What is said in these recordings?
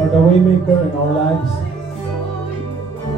are the waymaker in our lives.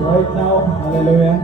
Right now, hallelujah,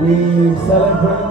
we celebrate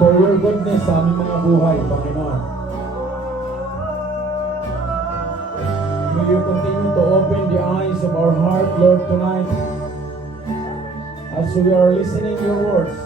for your goodness sa aming mga buhay, Panginoon. May you continue to open the eyes of our heart, Lord, tonight as we are listening your words,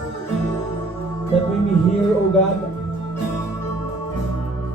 that we may hear, O God,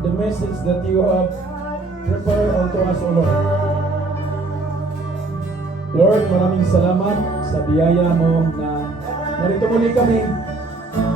the message that you have prepared unto us, O Lord. Lord, maraming salamat sa biyaya mo na narito muli kami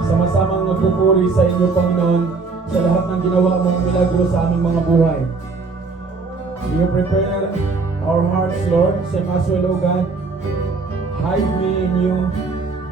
sama-samang magpupuri sa inyo, Panginoon, sa lahat ng ginawa mong milagro sa aming mga buhay. You prepare our hearts, Lord, same as well, O God. Hide me in you,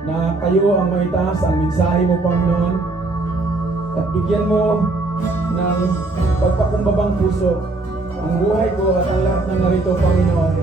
na kayo ang maitaas ang mensahe mo, Panginoon, at bigyan mo ng pagpakumbabang puso ang buhay ko at ang lahat ng narito, Panginoon,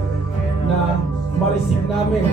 na ma-receive namin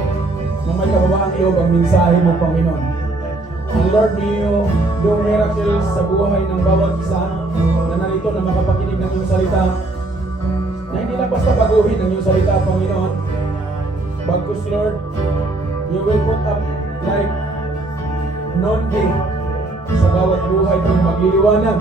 na may kababaang loob ang mensahe mo, Panginoon. And Lord, may you do miracles sa buhay ng bawat isa na narito na makapakinig ng iyong salita, na hindi na basta baguhin ang iyong salita, Panginoon. Bagkus, Lord, you will put up like noonday sa bawat buhay kung magliliwanag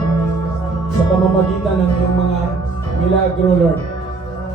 sa pamamagitan ng iyong mga milagro, Lord.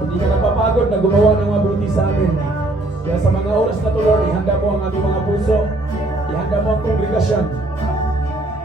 Hindi ka napapagod na gumawa ng mabuti sa amin. Kaya sa mga oras na to, Lord, ihanda mo ang aming mga puso, ihanda mo ang kongregasyon,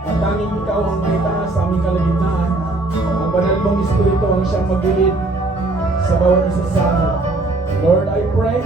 at tanging ikaw ang maitaas sa aming kalagitnaan. Ang banal mong Espiritu ang siyang maglilid sa bawat isa sa amin. Lord, I pray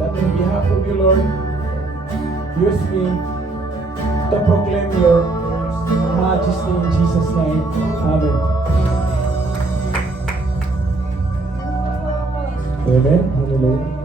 that in behalf of you, Lord, use me to proclaim your majesty in Jesus' name. Amen. Amen. Hallelujah.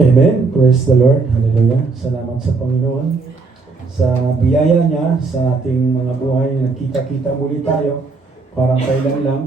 Amen. Praise the Lord. Hallelujah. Salamat sa Panginoon sa biyaya niya sa ating mga buhay na nagkita-kita muli tayo. Parang kailan lang.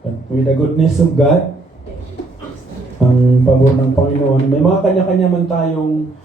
But with the goodness of God, ang pabor ng Panginoon, may mga kanya-kanya man tayong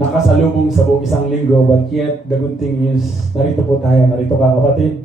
nakasalubong sa buong isang linggo, but yet the good thing is, narito po tayo, narito ka kapatid,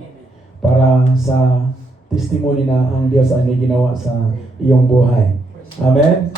para sa testimony na ang Diyos ay may ginawa sa iyong buhay. Amen?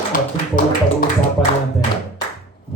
At yun po yung pag-uusapan natin.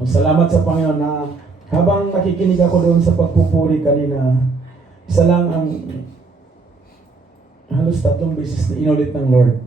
Salamat sa Panginoon na habang nakikinig ako doon sa pagpupuri kanina, isa lang ang halos 3 beses na inulit ng Lord.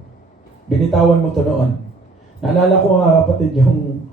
Binitawan mo to noon. Naalala ko nga kapatid yung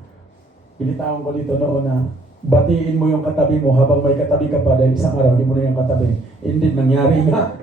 binitawan ko dito noon na batiin mo yung katabi mo habang may katabi ka pa dahil isang araw hindi mo na yung katabi. Indeed, nangyari nga.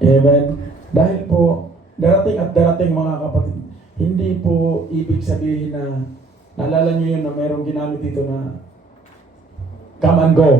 Amen. Dahil po, darating at darating mga kapatid, hindi po ibig sabihin na naalala niyo yun na mayroong ginamit dito na come and go.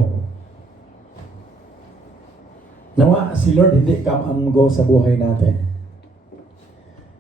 Nawa, si Lord hindi come and go sa buhay natin.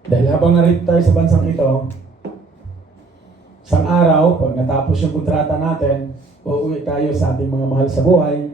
Dahil habang narito tayo sa bansang ito, isang araw, pag natapos yung kontrata natin, uuwi tayo sa ating mga mahal sa buhay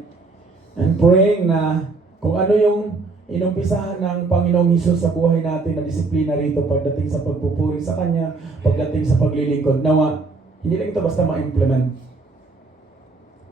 and praying na kung ano yung inumpisahan ng Panginoong Hesus sa buhay natin na disiplina rito pagdating sa pagpupuri sa Kanya, pagdating sa paglilingkod. Nawa, hindi lang ito basta ma-implement.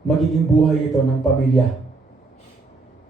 Magiging buhay ito ng pamilya.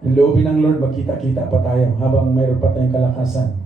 Ang loobin ng Lord, magkita-kita pa tayo habang mayroon pa tayong kalakasan.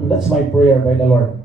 And that's my prayer by the Lord.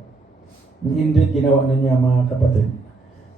Indeed, ginawa na niya mga kapatid.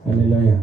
Hallelujah.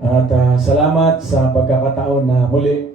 At salamat sa pagkakataon na muli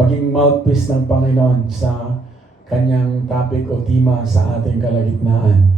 maging mouthpiece ng Panginoon sa kanyang topic o tema sa ating kalagitnaan.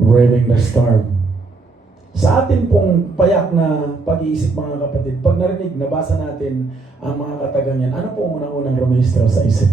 Braving the storm. Sa atin pong payak na pag-iisip mga kapatid, pag narinig, nabasa natin ang mga katagang yan, ano pong unang-unang rumehistro sa isip?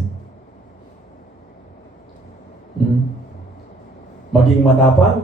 Maging matapang?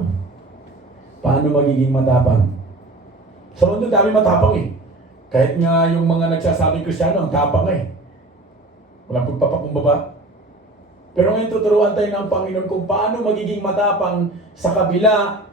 Paano magiging matapang? Sa mundo dami matapang eh. Kahit nga yung mga nagsasabing Kristiyano, ang tapang eh. Walang pagpapakumbaba. Pero ngayon tuturuan tayo ng Panginoon kung paano magiging matapang sa kabila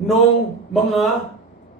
nung mga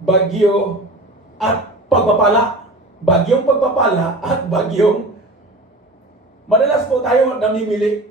bagyo at pagpapala. Bagyong pagpapala at bagyong madalas po tayo namimili.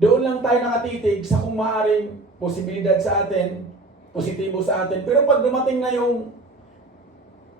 Doon lang tayo nakatitig sa kung maaaring posibilidad sa atin, positibo sa atin. Pero pag dumating na yung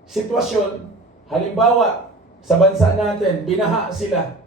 sitwasyon, halimbawa, sa bansa natin, binaha sila.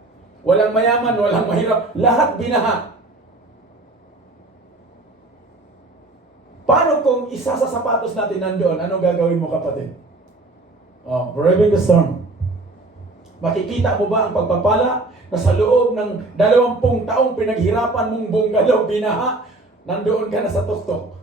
Walang mayaman, walang mahirap, lahat binaha. Paano kung isa sa sapatos natin nandoon? Anong gagawin mo, kapatid? Braving the storm. Makikita mo ba ang pagpapala na sa loob ng 20 taong pinaghirapan mong bungalow, binaha, nandoon ka na sa tuktok?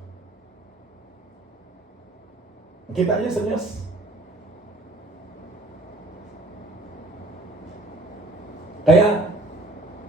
Kita niyo sa Diyos? Kaya,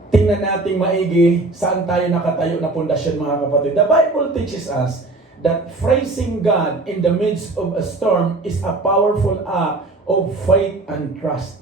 tingnan natin maigi saan tayo nakatayo na pundasyon, mga kapatid. The Bible teaches us that praising God in the midst of a storm is a powerful act of faith and trust.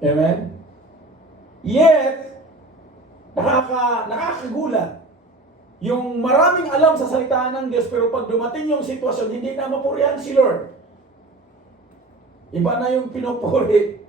Amen? Yet, nakakagulat. Yung maraming alam sa salita ng Diyos, pero pag dumating yung sitwasyon, hindi na mapurihan si Lord. Iba na yung pinupuri.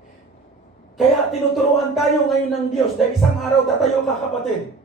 Kaya tinuturuan tayo ngayon ng Diyos dahil isang araw tatayo ka, kapatid.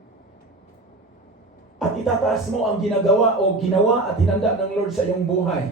At itataas mo ang ginagawa o ginawa at hinanda ng Lord sa iyong buhay.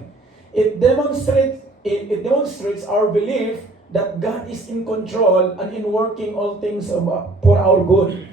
It demonstrates our belief that God is in control and in working all things for our good.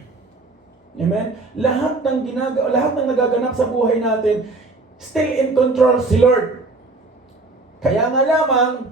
Amen? Lahat ng nagaganap sa buhay natin, still in control si Lord. Kaya nga lamang,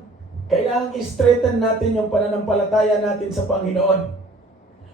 kailangang i-straighten natin yung pananampalataya natin sa Panginoon.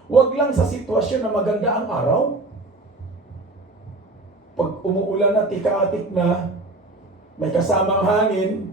Huwag lang sa sitwasyon na maganda ang araw. Pag umuulan na, tika-atik na, may kasamang hangin,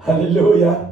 hallelujah.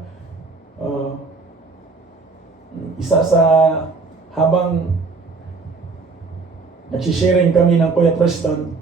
Isa sa habang nagsisharing kami ng Kuya Preston,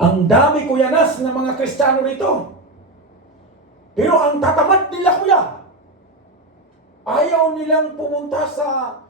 ang dami, Kuya Nas, na mga Kristiyano rito. Pero ang tatamad nila, Kuya, ayaw nilang pumunta sa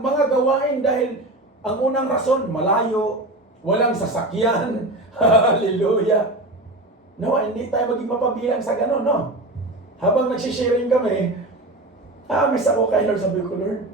mga gawain dahil ang unang rason, malayo, walang sasakyan. Hallelujah. No, hindi tayo maging mapabilang sa ganon, no? Habang nagsisharing kami, miss ako kay Lord, sabi ko, Lord,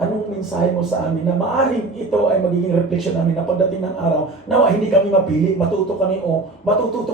anong mensahe mo sa amin na maaring ito ay magiging reflection namin na pagdating ng araw, nawa hindi kami mapili, matuto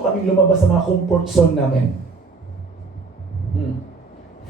kami lumabas sa mga comfort zone namin.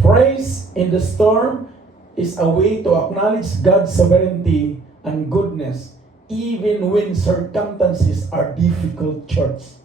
Praise in the storm is a way to acknowledge God's sovereignty and goodness even when circumstances are difficult, church.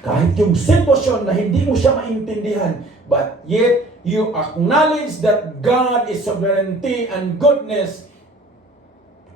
Kahit yung sitwasyon na hindi mo siya maintindihan, but yet you acknowledge that God is sovereignty and goodness,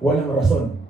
walang rason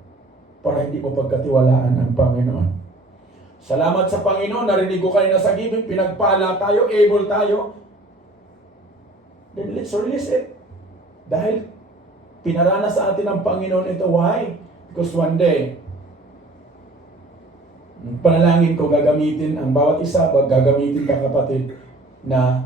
para hindi mo pagkatiwalaan ang Panginoon. Salamat sa Panginoon, narinig ko kayo na sa giving, pinagpala tayo, able tayo. Then let's release it. Dahil pinarana sa atin ng Panginoon ito. Why? Because one day, panalangin ko, gagamitin ang bawat isa, gagamitin ka, kapatid, na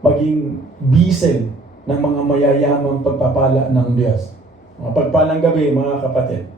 maging bisel ng mga mayayamang pagpapala ng Diyos. Mga pagpalang gabi, mga kapatid.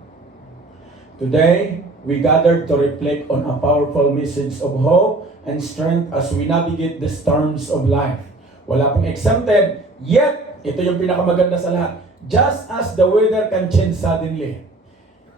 Today, we gathered to reflect on a powerful message of hope and strength as we navigate the storms of life. Wala pong exempted, yet, ito yung pinakamaganda sa lahat. Just as the weather can change suddenly,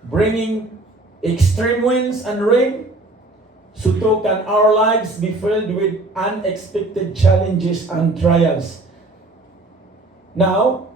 bringing extreme winds and rain, so too can our lives be filled with unexpected challenges and trials. Now,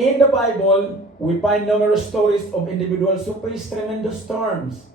in the Bible, we find numerous stories of individuals who face tremendous storms.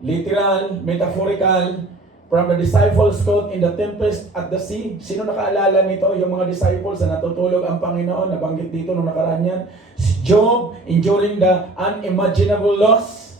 Literal, metaphorical, from the disciples caught in the tempest at the sea. Sino nakaalala nito? Yung mga disciples na natutulog ang Panginoon, nabanggit dito nung nakaraan yan. Si Job, enduring the unimaginable loss.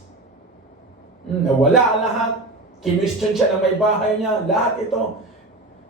Nawala lahat. Kinwestiyon siya na may bahay niya. Lahat ito.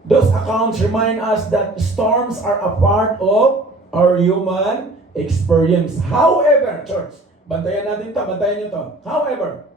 Those accounts remind us that storms are a part of our human experience. However, church, bantayan natin ito, bantayan nyo ito. However,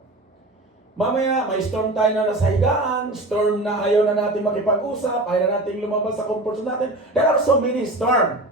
mamaya may storm tayo na nasa higaan, storm na ayaw na natin makipag-usap, ayaw na natin lumabas sa comfort zone natin. There are so many storms.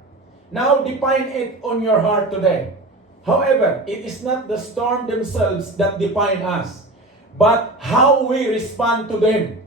Now, define it on your heart today. However, it is not the storm themselves that define us, but how we respond to them.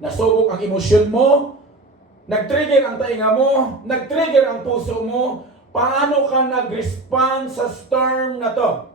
Nasubok ang emosyon mo, nag-trigger ang tainga mo, nag-trigger ang puso mo, paano ka nag-respond sa storm na to?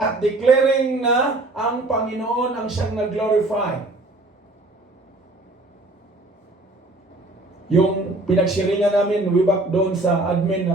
At declaring na ang Panginoon ang siyang nag-glorify. Yung pinagshiringan namin way back doon sa admin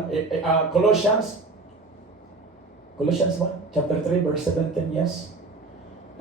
Colossians ba? Chapter 3, verse 17, yes.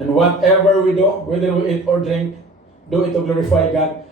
And whatever we do, whether we eat or drink, do it to glorify God.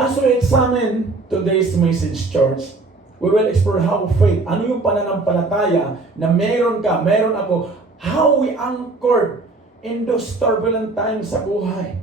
As we examine today's message, church, we will explore how faith, ano yung pananampalataya na meron ka, meron ako, how we anchored in those turbulent times sa buhay.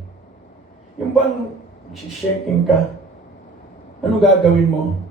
Yung bang shaking ka, ano gagawin mo?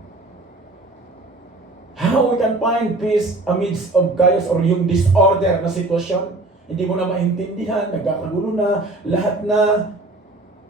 How we can find peace amidst of chaos or yung disorder na sitwasyon? Hindi mo na maintindihan, nagkakagulo na, lahat na,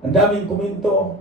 ang daming komento.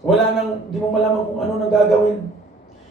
Wala nang, di mo malaman kung ano nang gagawin.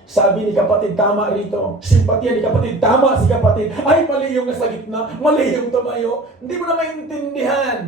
Sabi ni kapatid, tama rito. Simpatya ni kapatid, tama si kapatid. Ay, mali yung nasa gitna, mali yung tumayo. Hindi mo na maintindihan.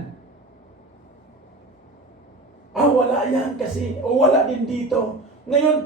Wala yan kasi, o wala din dito. Ngayon,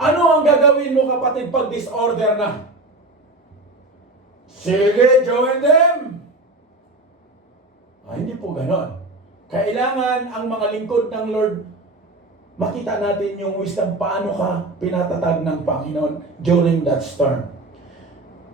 ano ang gagawin mo kapatid pag disorder na? Sige, join them! Hindi po ganon. Kailangan ang mga lingkod ng Lord, makita natin yung wisdom paano ka pinatatag ng Panginoon during that storm.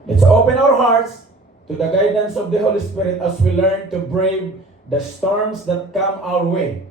Let's open our hearts to the guidance of the Holy Spirit as we learn to brave the storms that come our way.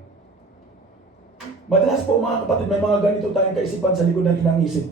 Madalas po mga kapatid, may mga ganito tayong kaisipan sa likod natin ng isip.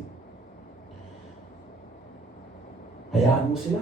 Hayaan mo sila.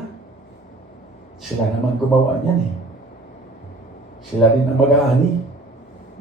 Sila naman gumawa niyan eh. Sila din ang mag-aani.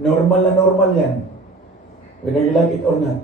Normal na normal yan. Whether you like it or not.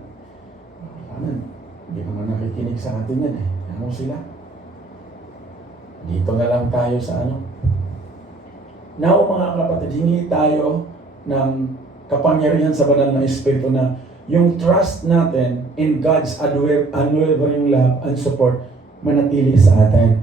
Hindi naman nakikinig sa atin yan eh. Hayaan mo sila. Dito na lang tayo sa ano. Now mga kapatid, hingi tayo ng kapangyarihan sa banal na Espiritu na yung trust natin in God's unwavering love and support manatili sa atin.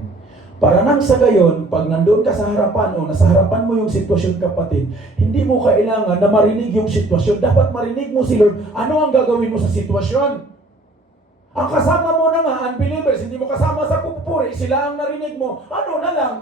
Para nang sa gayon, pag nandun ka sa harapan o nasa harapan mo yung sitwasyon kapatid, hindi mo kailangan na marinig yung sitwasyon. Dapat marinig mo si Lord, ano ang gagawin mo sa sitwasyon? Ang kasama mo na nga, unbelievers, hindi mo kasama sa pupuri, sila ang narinig mo, ano na lang?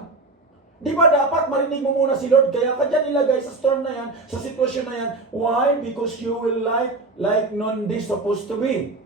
Di ba dapat marinig mo muna si Lord? Kaya ka dyan ilagay sa storm na yan, sa sitwasyon na yan. Why? Because you will like non this supposed to be.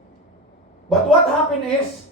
But what happened is,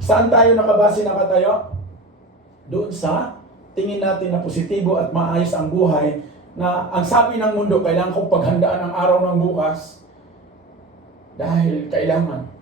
saan tayo nakabase nakatayo? Doon sa tingin natin na positibo at maayos ang buhay na ang sabi ng mundo, kailangan kong paghandaan ang araw ng bukas dahil kailangan.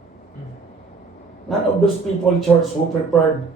None of those people, church, who prepared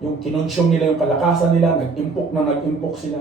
yung kinonsume nila, yung kalakasan nila, nag-impok sila.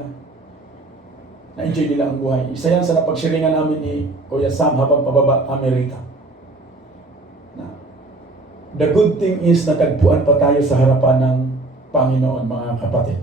Na-enjoy nila ang buhay. Isa yan sa napagshiringan namin ni Kuya Sam habang pababa Amerika. The good thing is natagpuan pa tayo sa harapan ng Panginoon, mga kapatid.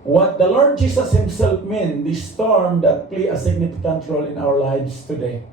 What the Lord Jesus Himself meant, the storm that play a significant role in our lives today.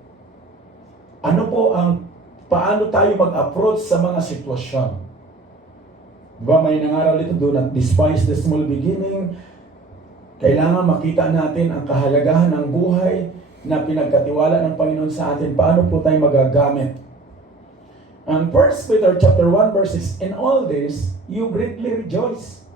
Ano po ang paano tayo mag-approach sa mga sitwasyon? Diba may nangaral dito, do not despise the small beginning. Kailangan makita natin ang kahalagahan ng buhay na pinagkatiwala ng Panginoon sa atin. Paano po tayo magagamit? Ang 1 Peter chapter 1 verses, in all this, you greatly rejoice.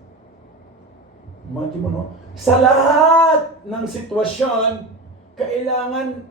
Mati mo, no? Sa lahat ng sitwasyon, kailangan,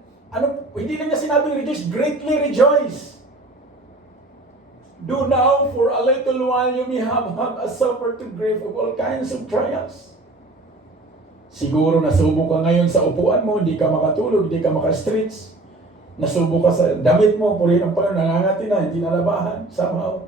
hindi lang niya sinabing rejoice, greatly rejoice. Do now for a little while you may have a suffer to grief of all kinds of trials. Siguro nasubok ka ngayon sa upuan mo, hindi ka makatulog, hindi ka maka-streets. Nasubok ka sa damit mo, puri ng pala, nangangati na, hindi nalabahan, somehow.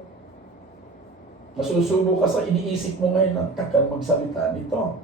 Nasusubok ka sa iniisip mo ngayon, ang takal magsalita nito.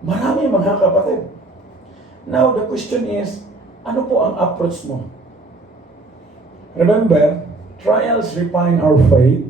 Marami mga kapatid. Now the question is, ano po ang approach mo? Remember, trials refine our faith,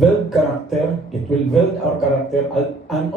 build character, it will build our character, and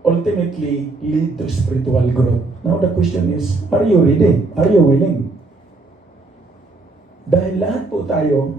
ultimately lead to spiritual growth. Now the question is, are you ready? Are you willing? Dahil lahat po tayo,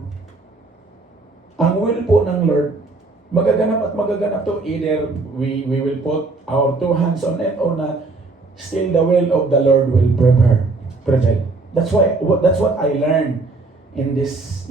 ang will po ng Lord, magaganap at magaganap to. Either we will put our two hands on it or not, still the will of the Lord will prevail. That's what I learned in this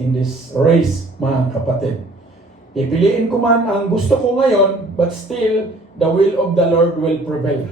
race, mga kapatid. Ipiliin ko man ang gusto ko ngayon, but still the will of the Lord will prevail.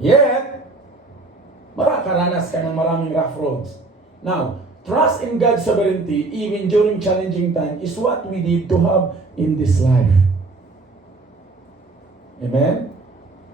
Yet, makakaranas ka ng maraming rough roads. Now, trust in God's sovereignty even during challenging time is what we need to have in this life. Amen?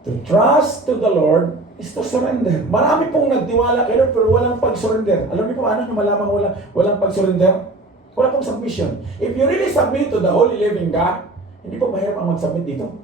To trust to the Lord is to surrender. Marami pong nagtiwala kay Lord pero walang pag-surrender. Alam niyo kung ano nyo malamang walang pag-surrender? Wala pong submission. If you really submit to the holy living God, hindi po mahirap ang mag-submit dito.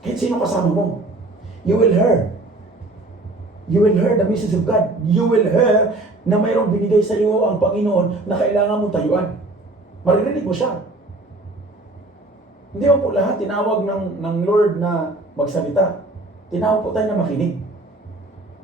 Kahit sino kasama mo, you will hear. You will hear the message of God. You will hear na mayroong binigay sa iyo ang Panginoon na kailangan mo tayuan. Maririnig mo siya. Hindi mo po lahat tinawag ng Lord na magsalita. Tinawag po tayo na makinig.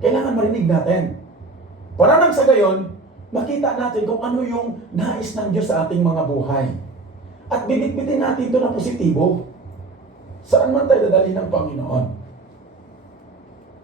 Kailangan marinig natin. Para nang sa gayon, makita natin kung ano yung nais ng Diyos sa ating mga buhay. At bibit-bitin natin ito na positibo. Saan man tayo dadalhin ng Panginoon.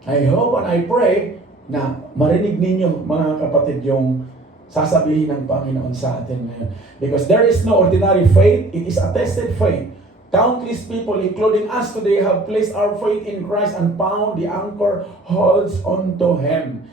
I hope and I pray na marinig ninyo, mga kapatid, yung sasabihin ng Panginoon sa atin ngayon. Because there is no ordinary faith, it is a tested faith. Countless people, including us today, have placed our faith in Christ and found the anchor holds onto Him.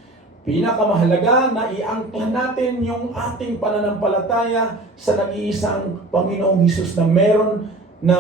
Pinakamahalaga na iangkla natin yung ating pananampalataya sa nag-iisang Panginoong Hesus na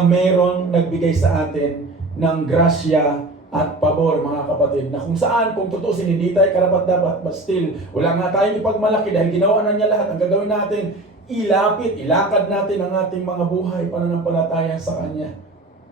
meron nagbigay sa atin ng grasya at pabor, mga kapatid, na kung saan, kung tutusin, hindi tayo karapat-dapat, but still, wala nga tayong ipagmalaki dahil ginawa na niya lahat. Ang gagawin natin, ilakad natin ang ating mga buhay pananampalataya sa Kanya.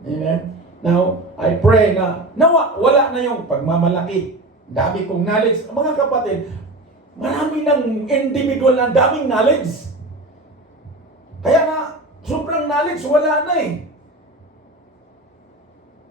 Amen? Now, I pray na wala na yung pagmamalaki. Dami kong knowledge. Mga kapatid, marami ng individual na daming knowledge. Kaya nga, sobrang knowledge, wala na eh.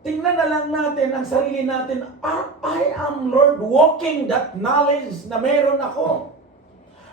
Tingnan na lang natin ang sarili natin. I am, Lord, walking that knowledge na meron ako.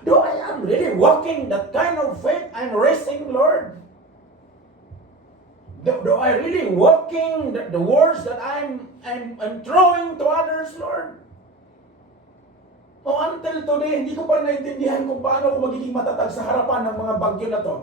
Do I am really walking that kind of faith I'm raising, Lord? Do I really walking the words that I'm throwing to others, Lord? O until today, hindi ko pa naintindihan kung paano ako magiging matatag sa harapan ng mga bagyo na to.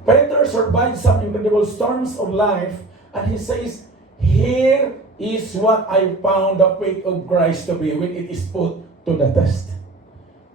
Peter survived some incredible storms of life, and he says, "Here is what I found the faith of Christ to be when it is put to the test."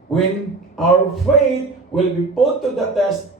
When our faith will be put to the test,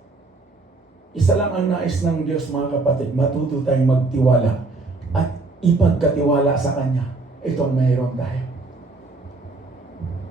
isa lang ang nais ng Diyos, mga kapatid, matuto tayong magtiwala at ipagkatiwala sa Kanya itong mayroon tayo.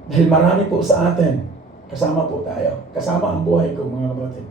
Dahil marami po sa atin, kasama po tayo, kasama ang buhay ko, mga kapatid.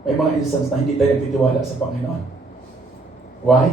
May mga instance na hindi tayo nagtitiwala sa Panginoon. Why?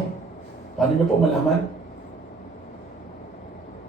Paano niyo po malaman?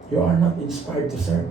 You are not inspired to serve.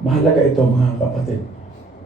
Mahalaga ito, mga kapatid,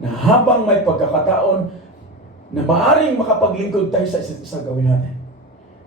na habang may pagkakataon na maaring makapaglingkod tayo sa isa't isa, gawin natin.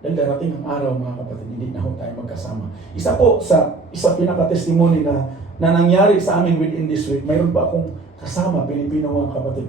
Dahil darating ang araw, mga kapatid, hindi na ho tayo magkasama. Isa pinaka-testimony na nangyari sa amin within this week. Mayroon pa akong kasama, Pilipino, mga kapatid.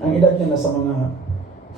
Ang edad niya nasa mga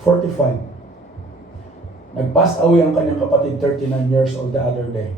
45. Nag-pass away ang kanyang kapatid, 39 years old the other day.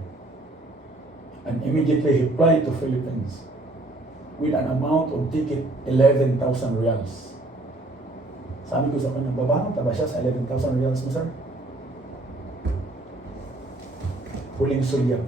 And immediately he flew to Philippines with an amount of ticket, 11,000 reals. Sabi ko sa kanya, babangon ba siya sa 11,000 reals mo, sir? Huling sulyap.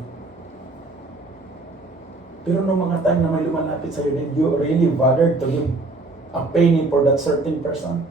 Pero nung mga time na may lumalapit sa'yo, did you really bothered to give a penny for that certain person?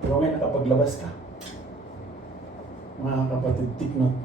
Pero ngayon nakapaglabas ka. Mga kapatid, take note.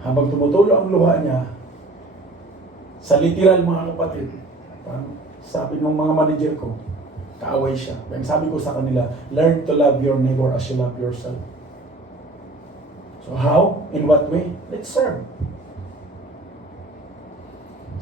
Habang tumutulo ang luha niya, sa literal, mga kapatid, sabi ng mga manager ko, kaaway siya. Kaya sabi ko sa kanila, learn to love your neighbor as you love yourself. So how? In what way? Let's serve.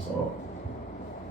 So,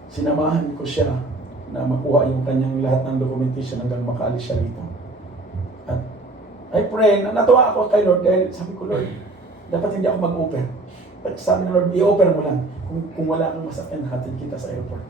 sinamahan ko siya na makuha yung kanyang lahat ng documentation hanggang makaalis siya rito. At I pray, natuwa ako kay Lord dahil sabi ko, Lord, dapat hindi ako mag-open. At sabi ng Lord, i-offer mo lang. Kung wala kang masakyan, hatid kita sa airport.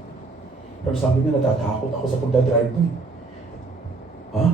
Pero sabi niya, natatakot ako sa pagdadrive mo. Ha?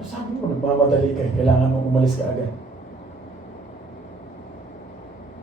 Sabi mo, nagmamadali ka, kailangan mo umalis ka agad.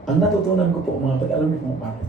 Ang natutunan ko po, mga kapatid, alam niyo kung bakit?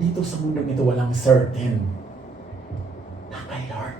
Dito sa mundong ito, walang certain. Na kay Lord.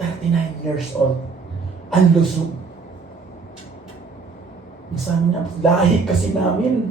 39 years old. Ang lusog. Ang sabi niya, lahi kasi namin.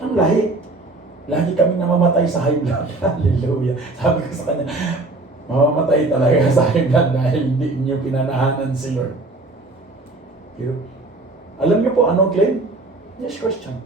Ang lahi. Lagi kami namamatay sa high blood. Hallelujah. Sabi ko sa kanya, mamamatay talaga sa high blood dahil hindi niyo pinanahanan si Lord. Pero, alam niyo po anong claim? Yes, Christian.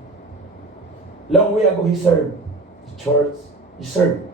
Long way ago, he served the church. He served.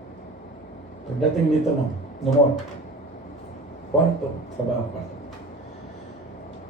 Pagdating dito, no more. Kwarto, trabaho pa.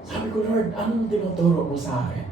Sabi ko, Lord, anong tinuturo mo sa akin?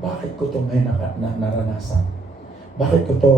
Bakit ko ito ngayon naranasan? Bakit ko ito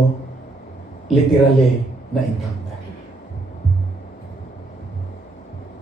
literally na-encounter?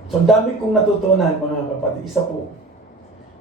So, ang dami kong natutunan, mga kapatid. Isa po,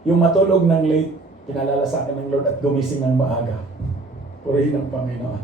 yung matulog ng late, pinalala sa akin ng Lord at gumising ng maaga. Purihin ang Panginoon.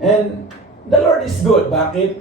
And the Lord is good. Bakit?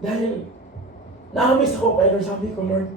Dahil naamis ako kay Lord. Sabi ko, Lord,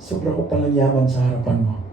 sobra ko palang yaman sa harapan mo.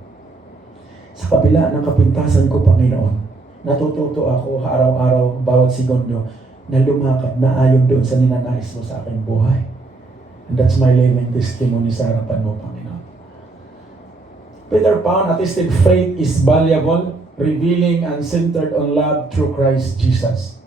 Sa kabila ng kapintasan ko, Panginoon, natututo ako araw-araw, bawat segundo, na lumakad na ayon doon sa ninanais mo sa aking buhay. And that's my living testimony sa harapan mo, Panginoon. Peter Pan attested faith is valuable, revealing and centered on love through Christ Jesus.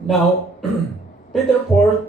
Now, Peter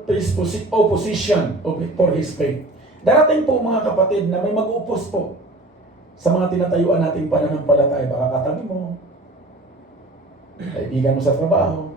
faced opposition for his faith. Darating po mga kapatid na may mag-upos po sa mga tinatayuan nating pananampalataya. Baka katabi mo, kaibigan mo sa trabaho,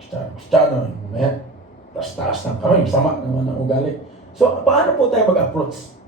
Kristiyano, mamaya, taas ng kamay, sama naman ang ugali. So, paano po tayo mag-approach?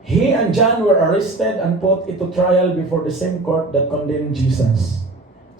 He and John were arrested and put into trial before the same court that condemned Jesus.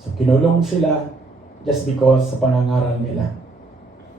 So, kinulong sila just because sa pangangaral nila.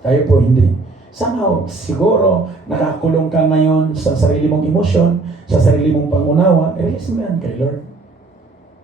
Tayo po hindi. Somehow, siguro, nakakulong ka ngayon sa sarili mong emosyon, sa sarili mong pangunawa, release mo yan kay Lord.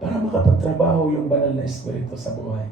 Para makapagtrabaho yung banal na espiritu sa buhay.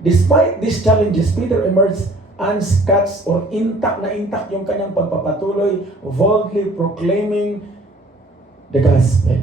Despite these challenges, Peter emerged unscathed or intact yung kanyang pagpapatuloy, boldly proclaiming the gospel.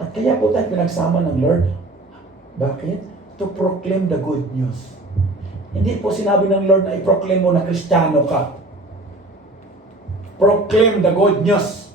At kaya po tayo pinagsama ng Lord. Bakit? To proclaim the good news. Hindi po sinabi ng Lord na i-proclaim mo na Kristiyano ka. Proclaim the good news.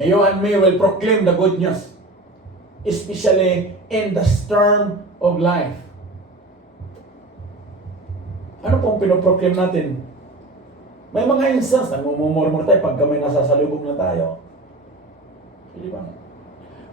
You and me will proclaim the good news. Especially in the storm of life. Ano pong pinoproclaim natin? May mga instance na mumumurmur tayo pagka may nasasalubog na tayo. Hindi ba?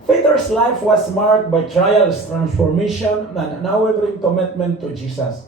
Peter's life was marked by trials, transformation, and an unwavering commitment to Jesus.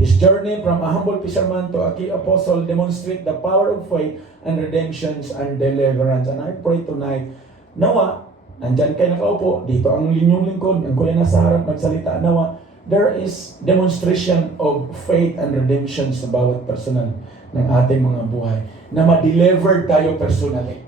His journey from a humble fisherman to a key apostle demonstrate the power of faith and redemption and deliverance. And I pray tonight, nawa, nandyan kayo nakaupo, dito ang linyong lingkod, ang kuya nasa harap magsalita, nawa, there is demonstration of faith and redemption sa bawat personal ng ating mga buhay. Na ma-deliver tayo personally.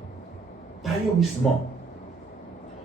Tayo mismo.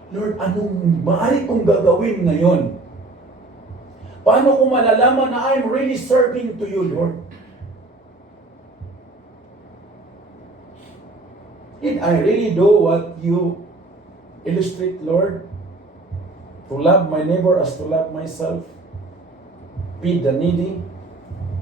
Lord, anong maaari kong gagawin ngayon? Paano ko malalaman na I'm really serving to you, Lord? Did I really do what you illustrate, Lord? To love my neighbor as to love myself? Feed the needy?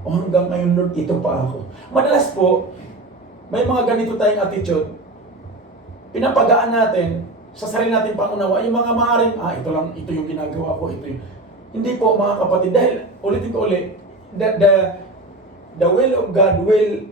O hanggang ngayon, Lord, ito pa ako. Madalas po, may mga ganito tayong attitude. Pinapagaan natin sa sarili natin pangunawa, yung mga maaaring, ito yung ginagawa ko, ito yung... Hindi po mga kapatid, dahil ulitin ko ulit, the will of God will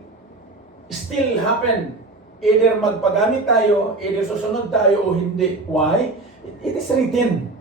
still happen. Either magpagamit tayo, either susunod tayo o hindi. Why? It is written.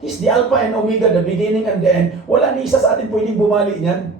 He's the Alpha and Omega, the beginning and the end. Wala ni isa sa atin pwedeng bumali niyan.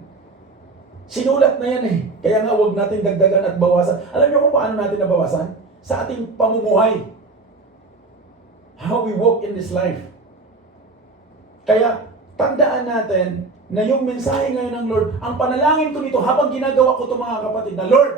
Sinulat na yan eh. Kaya nga huwag natin dagdagan at bawasan. Alam niyo kung paano natin nabawasan? Sa ating pamumuhay. How we walk in this life. Kaya, tandaan natin na yung mensahe ngayon ng Lord, ang panalangin ko nito habang ginagawa ko ito mga kapatid, na Lord,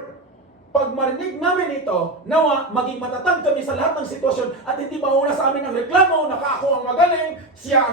pag marinig namin ito, nawa, maging matatag kami sa lahat ng sitwasyon at hindi mauna sa amin ang reklamo, ako ang magaling, siya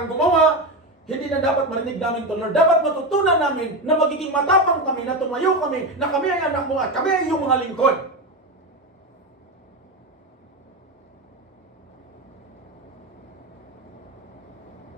ang gumawa. Hindi na dapat marinig namin ito, Lord. Dapat matutunan namin na magiging matapang kami, na tumayo kami, na kami ay anak mo at kami ay iyong mga lingkod.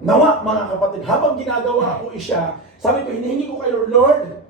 Nawa, mga kapatid, habang ginagawa ko siya, sabi ko, hinihingi ko kayo, Lord,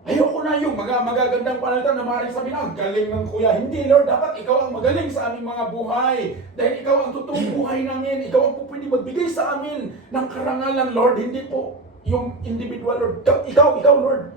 ayoko na yung magagandang panalitan na maaaring sabihin, ang galing ng kuya. Hindi, Lord, dapat ikaw ang magaling sa aming mga buhay. Dahil ikaw ang totoong buhay namin. Ikaw ang pwede magbigay sa amin ng karangalan, Lord. Hindi po yung individual, Lord. Ikaw, Lord.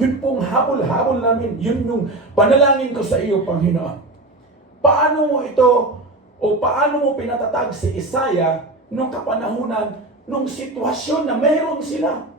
Yun pong habol-habol namin. Yun yung panalangin ko sa iyo, Panginoon. Paano mo ito, o paano mo pinatatag si Isaiah nung kapanahunan, nung sitwasyon na mayroon sila?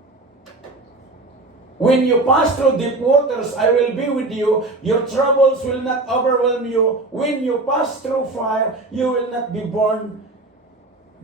When you pass through deep waters, I will be with you. Your troubles will not overwhelm you. When you pass through fire, you will not be burned.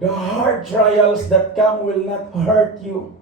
The hard trials that come will not hurt you.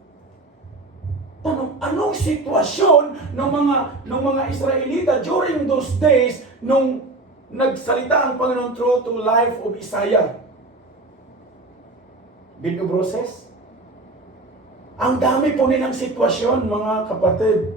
Anong sitwasyon ng mga Israelita during those days nung nagsalita ang Panginoon through to life of Isaiah? Did you process? Ang dami po nilang sitwasyon, mga kapatid.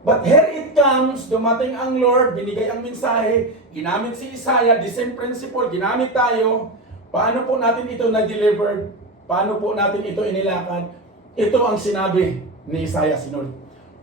But here it comes, dumating ang Lord, binigay ang mensahe, ginamit si Isaiah, the same principle, ginamit tayo. Paano po natin ito na-delivered? Paano po natin ito inilakad? Ito ang sinabi ni Isaiah, sinunod.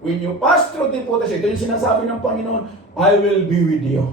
When you pass through the waters, ito yung sinasabi ng Panginoon, I will be with you.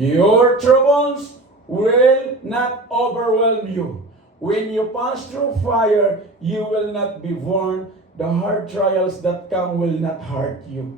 Your troubles will not overwhelm you. When you pass through fire, you will not be burned. The hard trials that come will not hurt you.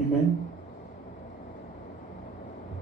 Amen?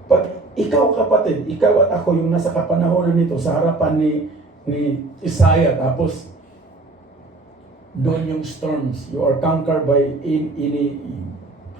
Pag ikaw, kapatid, ikaw at ako yung nasa kapanahonan nito sa harapan ni Isaiah, tapos doon yung storms, you are conquered by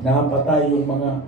napatay yung mga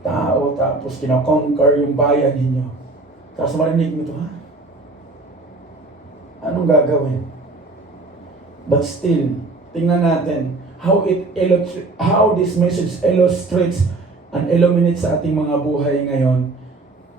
tao, tapos kinakonquer yung bayan ninyo. Tapos marinig mo ito, ha? Anong gagawin? But still, tingnan natin how this message illustrates and illuminates sa ating mga buhay ngayon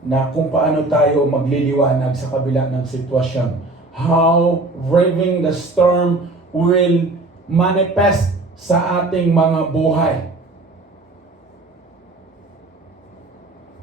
na kung paano tayo magliliwanag sa kabila ng sitwasyon. How braving the storm will manifest sa ating mga buhay.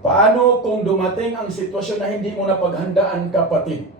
Paano kung dumating ang sitwasyon na hindi mo napaghandaan, kapatid?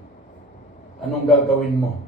Anong gagawin mo?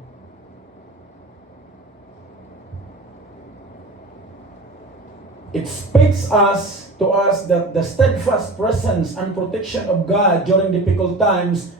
It speaks to us that the steadfast presence and protection of God during difficult times,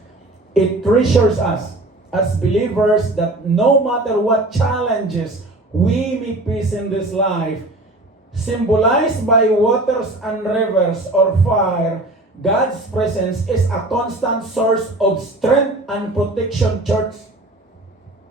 it reassures us as believers that no matter what challenges we may face in this life, symbolized by waters and rivers or fire, God's presence is a constant source of strength and protection, church.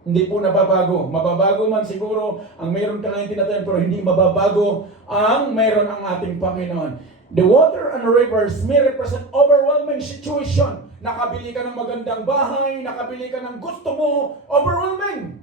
Hindi po nababago. Mababago man siguro ang mayroon ka ngayon tinatayan, pero hindi mababago ang mayroon ang ating Panginoon. The water and rivers may represent overwhelming situation. Nakabili ka ng magandang bahay, nakabili ka ng gusto mo, overwhelming.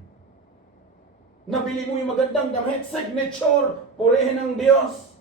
Nabili mo yung magandang damit, signature, purihin ng Diyos.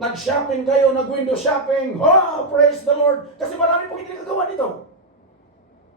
Nag-shopping kayo, nag-window shopping. Oh, praise the Lord. Kasi marami pong hindi nagagawa nito.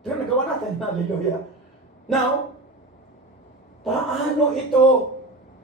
Pero nagawa natin. Hallelujah. Now, paano ito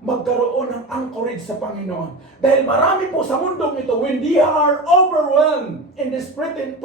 magkaroon ng anchorage sa Panginoon? Dahil marami po sa mundong ito, when they are overwhelmed in this present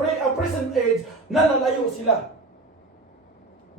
age, nalalayo sila.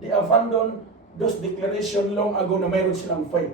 They abandon those declaration long ago na mayroon silang faith.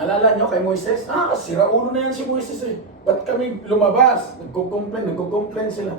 Alala nyo kay Moises? Sira ulo na yan si Moises eh. Ba't kami lumabas? Nagko-complain sila.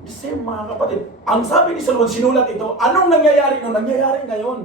The same, mga kapatid. Ang sabi ni Solomon, sinulat ito, anong nangyayari noon? Nangyayari ngayon.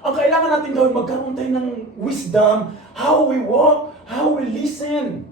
Ang kailangan natin gawin, magkaroon tayo ng wisdom, how we walk, how we listen.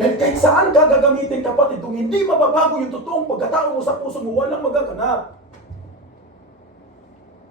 Dahil kahit saan ka gagamitin, kapatid, kung hindi mababago yung totoong pagkatao mo sa puso mo, walang magaganap.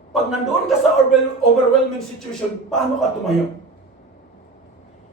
Pag nandoon ka sa overwhelming situation, paano ka tumayo?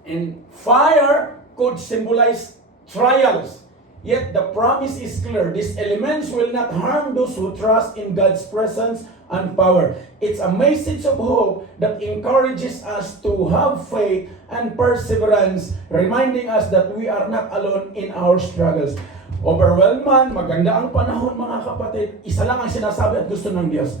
And fire could symbolize trials. Yet the promise is clear. These elements will not harm those who trust in God's presence and power. It's a message of hope that encourages us to have faith and perseverance, reminding us that we are not alone in our struggles. Overwhelmed man, maganda ang panahon mga kapatid, isa lang ang sinasabi at gusto ng Diyos,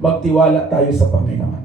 magtiwala tayo sa Panginoon.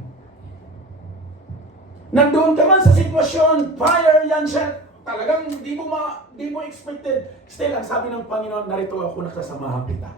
Nandoon ka man sa sitwasyon, fire yan siya, talagang di mo expected. Still, ang sabi ng Panginoon, narito ako, nakasamahan kita.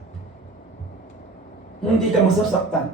Hindi ka masasaktan.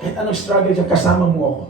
Kahit anong struggle dyan, kasama mo ako.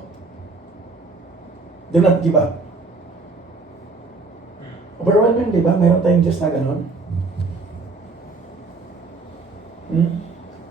Do not give up. Overwhelming, di ba? Mayroon tayong Diyos na ganon.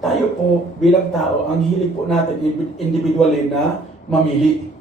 Tayo po, bilang tao, ang hilig po natin individually na mamili.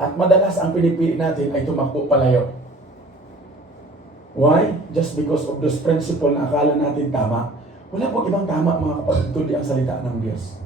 At madalas ang pinipili natin ay tumakbo palayo. Why? Just because of those principle na akala natin tama. Wala po ibang tama mga kapatid, kundi ang salita ng Diyos.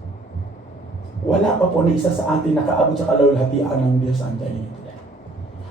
Wala pa po na isa sa atin nakaabot sa kalulhatian ng Diyos ang tayo today.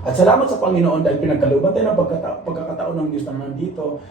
At salamat sa Panginoon dahil pinagkalooban tayo ng pagkakataon ng Diyos na nandito.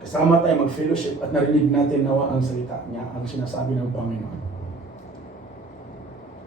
Kasama tayo mag-fellowship at narinig natin nawa ang salita niya, ang sinasabi ng Panginoon.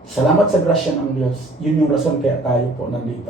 Salamat sa grasya ng Diyos. Yun yung rason kaya tayo po nandito.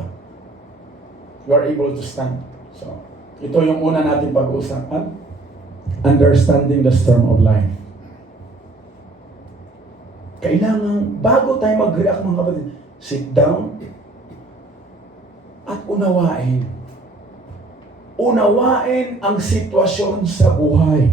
You are able to stand. So, ito yung una natin pag-uusapan. Understanding the storm of life. Kailangan, bago tayo mag-react mga kapatid, sit down at unawain. Unawain ang sitwasyon sa buhay.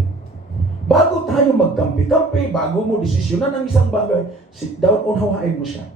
Bago tayo magkampi-kampi, bago mo desisyonan ng isang bagay, sit down, unawain mo siya.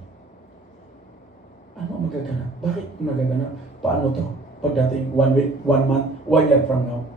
Ano magaganap? Bakit magaganap? Paano to? Pagdating 1 week, 1 month, 1 year from now.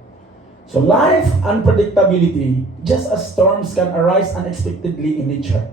So life unpredictability, just as storms can arise unexpectedly in nature.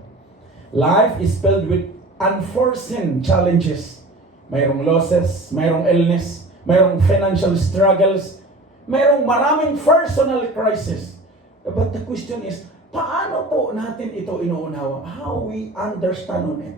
Life is filled with unforeseen challenges. Mayroong losses, mayroong illness, mayroong financial struggles, mayroong maraming personal crisis. But the question is, paano po natin ito inuunawa? How we understand on it?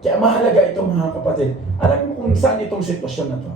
Kaya mahalaga ito mga kapatid. Alam mo kung saan itong sitwasyon na to?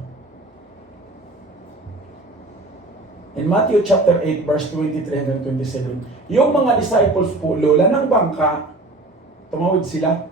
In Matthew chapter 8, verse 23 hanggang 27, yung mga disciples po, lola ng bangka, tumawid sila,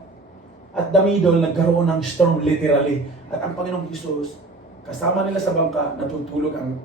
at the middle, nagkaroon ng storm literally. At ang Panginoong Jesus, kasama nila sa bangka, natutulog ang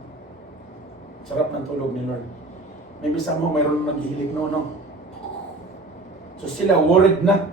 sarap ng tulog ni Lord. Maybe somehow mayroon naghihilig, no. So sila worried na.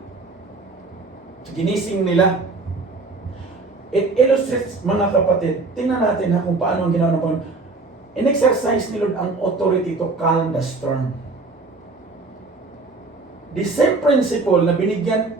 So ginising nila. It illustrates, mga kapatid, tingnan natin ha kung paano ang ginawa ng Panginoon. In-exercise ni Lord ang authority to calm the storm. The same principle na binigyan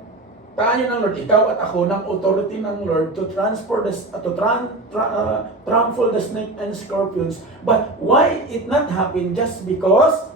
tayo ng Lord, ikaw at ako, ng authority ng Lord to trample the snake and scorpions. But why it not happen? Just because,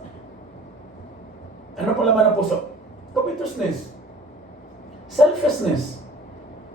ano pa laman ng puso? Covetousness. Selfishness.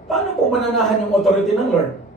Paano po mananahan yung authority ng Lord?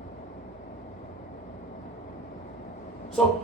So,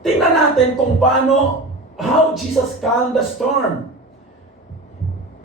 tingnan natin kung paano, how Jesus calmed the storm.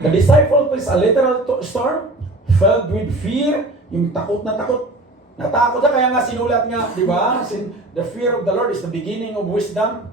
The disciple is a literal storm, filled with fear, yung takot na takot. Natakot na, kaya nga sinulat nga, di ba? The fear of the Lord is the beginning of wisdom.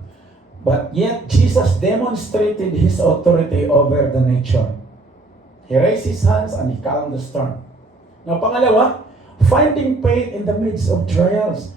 But yet, Jesus demonstrated His authority over the nature. He raised His hands and He calmed the storm. Now, pangalawa, finding faith in the midst of trials.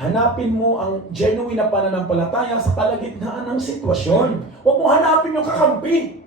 Hanapin mo ang genuine na pananampalataya sa kalagitnaan ng sitwasyon. Huwag mo hanapin yung kakampi.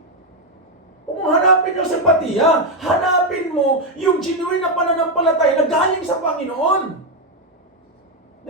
Huwag mo hanapin yung simpatiya. Hanapin mo yung genuine na pananampalataya na galing sa Panginoon.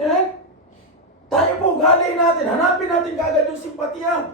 Eh? Tayo po, galing natin. Hanapin natin kaagad yung simpatiya.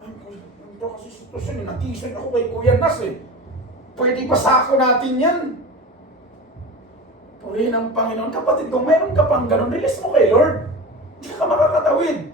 Ito kasi sitwasyon, natisay ako kay Kuya Nas eh. Pwede pa sako natin yan. Purihin ang Panginoon. Kapatid, kung mayroon ka pang ganun, release mo kay Lord. Hindi ka makakatawid.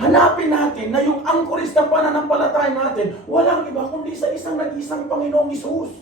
Hanapin natin na yung angkoris ng pananampalataya natin, walang iba kundi sa isang nag-isang Panginoong Hesus.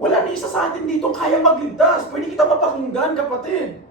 Wala na isa sa atin dito kaya magligtas. Pwede kita mapakinggan, kapatid.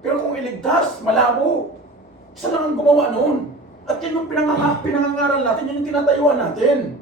Pero kung iligtas, malabo. Isa lang ang gumawa noon. At yan yung pinangangaral natin, yan yung tinatayuan natin.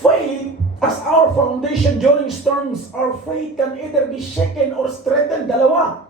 Faith As our foundation during storms, our faith can either be shaken or strengthened. Dalawa.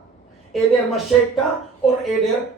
Either ma-shake ka or either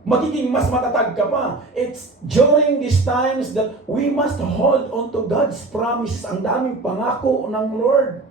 magiging mas matatag ka pa. It's during these times that we must hold on to God's promises. Ang daming pangako ng Lord.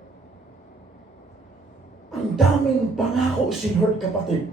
Ang daming pangako si Lord, kapatid.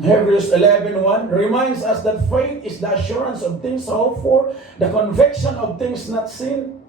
Hebrews 11:1 reminds us that faith is the assurance of things hoped for, the conviction of things not seen.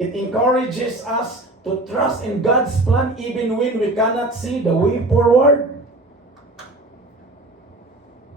It encourages us to trust in God's plan even when we cannot see the way forward.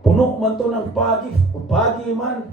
Puno man to ng pagi man,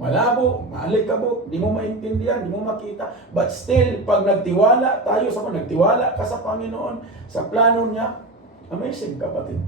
malabo, maalikabok, di mo maintindihan, di mo makita. But still, pag nagtiwala tayo nagtiwala ka sa Panginoon, sa plano niya, amazing, kapatid.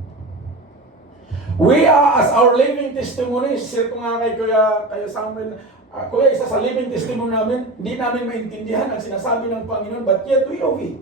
We are, as our living testimony, share ko nga kay Kuya Samuel, Kuya, isa sa living testimony namin, hindi namin maintindihan ang sinasabi ng Panginoon, but yet we obey.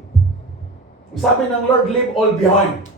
Sabi ng Lord, leave all behind.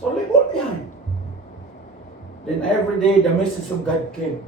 So leave all behind. Then every day, the message of God came.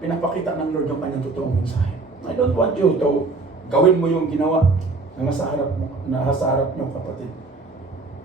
Pinapakita ng Lord yung kanyang totoong mensahe. I don't want you to gawin mo yung ginawa na nasa harap nyo, kapatid.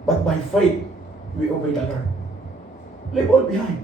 But by faith, we obey the Lord. Leave all behind.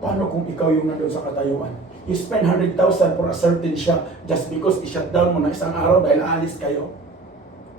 Paano kung ikaw yung nandun sa katayuan? You spend 100,000 for a certain shop just because i-shut down mo na isang araw dahil aalis kayo?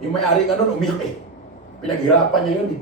Yung may-ari ka nun, umiyak eh. Pinaghirapan niya yun eh.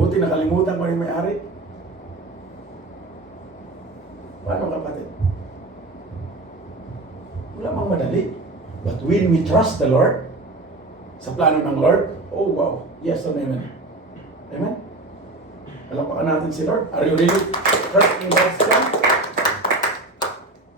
Buti nakalimutan mo yung may-ari. Paano, kapatid? Wala mang madali. But when we trust the Lord, sa plano ng Lord, oh wow, yes and amen. Amen? Alapakan natin si Lord. Are you really trusting God's plan?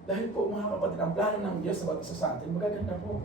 Dahil po mga kapatid, ang plano ng Diyos sa bawat isa sa atin, magaganda po.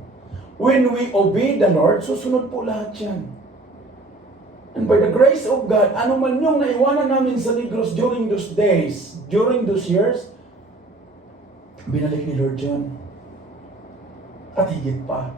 When we obey the Lord, susunod po lahat yan. And by the grace of God, ano man yung naiwanan namin sa Negros during those days, during those years, binalik ni Lord yun. At higit pa.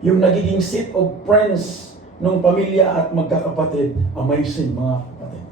Yung nagiging seat of friends ng pamilya at magkakapatid, amazing mga kapatid.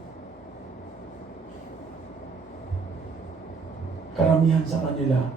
Karamihan sa kanila,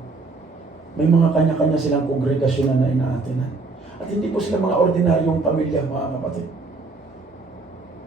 may mga kanya-kanya silang kongregasyon na inaatinan. At hindi po sila mga ordinaryong pamilya, mga kapatid.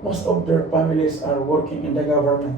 Most of their families are working in the government.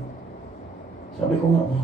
Sabi ko nga po,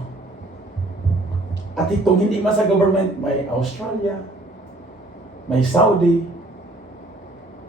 at itong hindi man sa government, may Australia, may Saudi,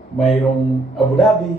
mayroong Abu Dhabi,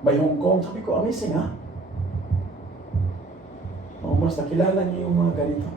may Hong Kong. Sabi ko, amazing ha? Mas nakilala niyo yung mga ganito.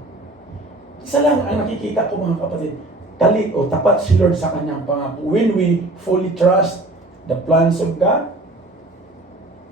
Isa lang ang nakikita ko, mga kapatid, talit o tapat si Lord sa kanyang pangako. When we fully trust the plans of God,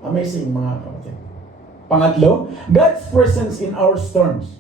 amazing mga kapatid. Pangatlo, God's presence in our storms.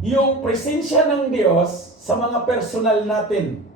Yung presensya ng Diyos sa mga personal natin.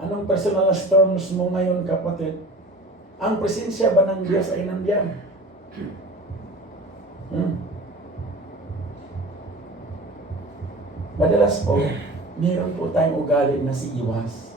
Anong personal na storms mo ngayon, kapatid? Ang presensya ba ng Diyos ay nandiyan? Madalas po, mayroon po tayong ugali na si iwas.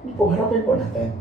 Hindi po, harapin po natin.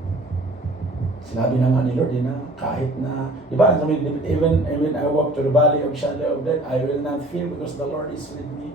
Sinabi na nga ni Lord, na kahit na, di ba, even when I walk to the valley of shadow of death, I will not fear because the Lord is with me.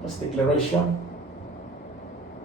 Mas declaration.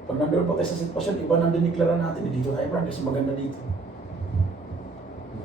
Pag nandun po tayo sa sitwasyon, iba nang diniklara natin, dito tayo, brand, kasi maganda dito.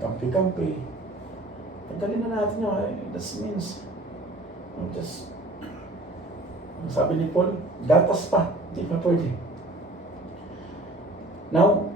Kampi-kampi. Pagdali na natin yun, that means, just, sabi ni Paul, gatas pa, hindi pa pwede. Now,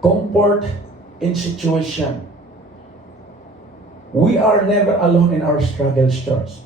comfort in situation. We are never alone in our struggles, church.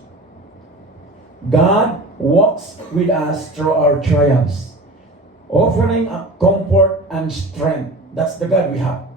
God walks with us through our trials, offering comfort and strength. That's the God we have.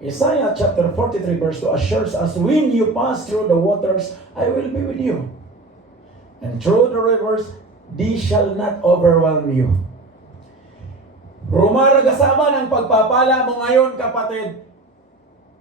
Isaiah chapter 43 verse 2 assures us, when you pass through the waters, I will be with you. And through the rivers, they shall not overwhelm you. Rumaragasama ng pagpapala mo ngayon, kapatid.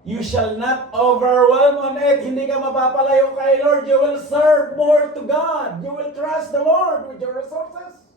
You shall not overwhelm on it. Hindi ka mapapalayo kay Lord. You will serve more to God. You will trust the Lord with your resources.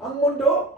Ang mundo,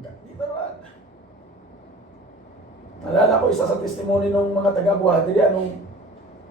Dito naman. Nalala ko isa sa testimony ng mga taga-Buhadria nung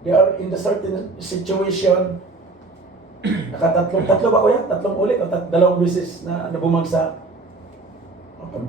they are in the certain situation. Tatlo ba o yan? Tatlong ulit o dalawang beses na bumagsak.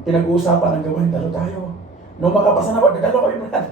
Pinag-uusapan ang gawain, dalo tayo. Nung makapasa na ba, dalo kami brad.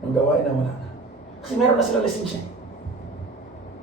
Nung gawain na wala na. Kasi meron na sila lisensya.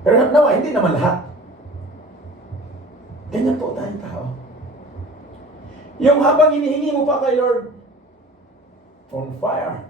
Pero nawa, hindi naman lahat. Ganyan po tayong tao. Yung habang hinihingi mo pa kay Lord, on fire.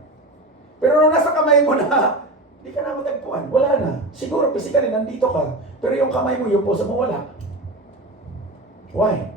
Pero nung nasa kamay mo na, hindi ka na matagpuan. Wala na. Siguro, physically, nandito ka. Pero yung kamay mo, yung puso mo, wala. Why?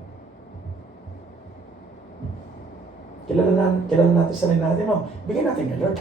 Kilala natin sarili natin, no? Bigyan natin kay Lord.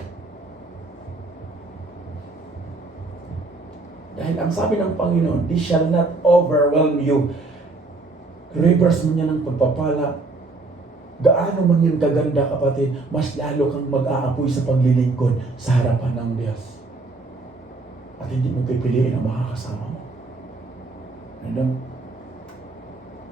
Dahil ang sabi ng Panginoon, "This shall not overwhelm you." Rivers mo niya ng pagpapala. Gaano man yung kaganda, kapatid, mas lalo kang mag-aapoy sa paglilingkod sa harapan ng Diyos. At hindi mo pipiliin ang makakasama mo. Ano?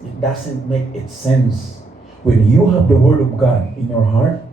It doesn't make it sense. When you have the Word of God in your heart,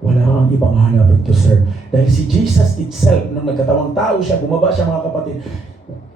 wala kang ibang hanapin to serve. Dahil si Jesus itself, nung nagkatawang tao siya, bumaba siya mga kapatid,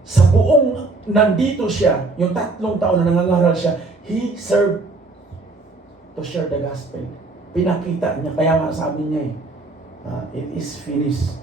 sa buong nandito siya, yung 3 taon na nangangaral siya, He served to share the gospel. Pinakita niya, kaya nga sabi niya it is finished.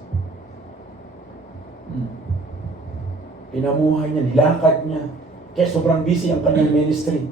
Pinamuhay niya, nilakad niya. Kaya sobrang busy ang kanyang ministry.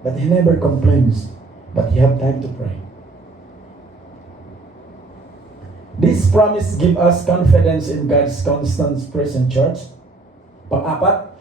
But he never complains. But he have time to pray. This promise give us confidence in God's constant present, church. Pang-apat,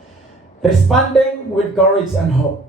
responding with courage and hope.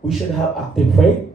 We should have active faith.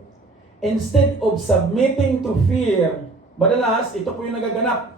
Instead of submitting to fear, madalas, ito po yung nagaganap.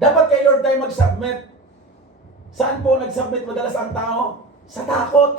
Dapat kay Lord tayo mag-submit. Saan po nag-submit madalas ang tao? Sa takot.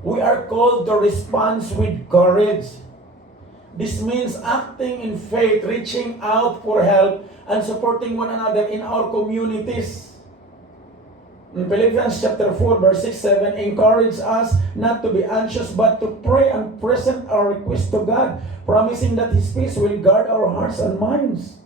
We are called to respond with courage. This means acting in faith, reaching out for help, and supporting one another in our communities. In Philippians chapter 4, verse 6-7, encourage us not to be anxious, but to pray and present our request to God, promising that His peace will guard our hearts and minds.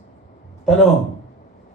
Tanong,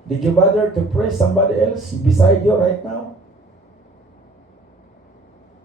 did you bother to pray somebody else beside you right now?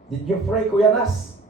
Did you pray, Kuya Nas?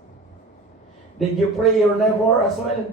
Did you pray your neighbor as well?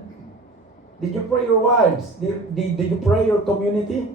Did you pray your wives? Did you pray your community?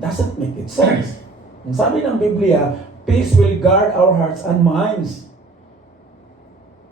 Doesn't make it sense. Ang sabi ng Biblia, peace will guard our hearts and minds.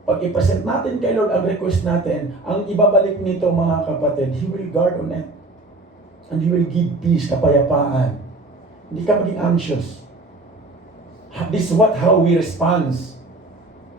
Pag i-present natin kay Lord ang request natin, ang ibabalik nito mga kapatid, He will guard on it. And He will give peace, kapayapaan. Hindi ka maging anxious. This is how we respond.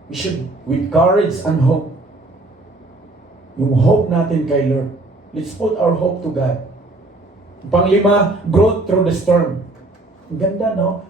We should, with courage and hope. Yung hope natin kay Lord. Let's put our hope to God. Panglima, growth through the storm. Ang ganda, no?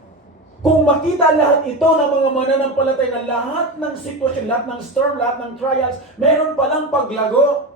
Kung makita lahat ito ng mga mananampalatay na lahat ng sitwasyon, lahat ng storm, lahat ng trials, meron palang paglago.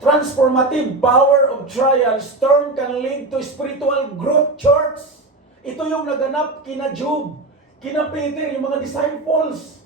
Transformative power of trial, storm can lead to spiritual growth, church. Ito yung naganap kina Job, kina Peter, yung mga disciples.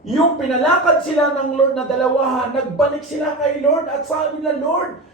Yung pinalakad sila ng Lord na dalawahan, nagbalik sila kay Lord at sabi na, Lord,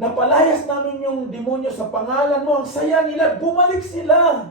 napalayas namin yung demonyo sa pangalan mo. Ang saya nila, bumalik sila.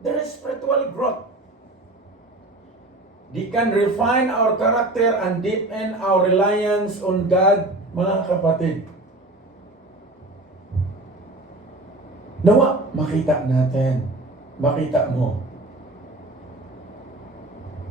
There is spiritual growth. They can refine our character and deepen our reliance on God, mga kapatid. Nawa, makita natin. Makita mo.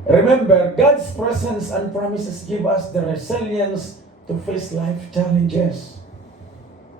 Remember, God's presence and promises give us the resilience to face life challenges.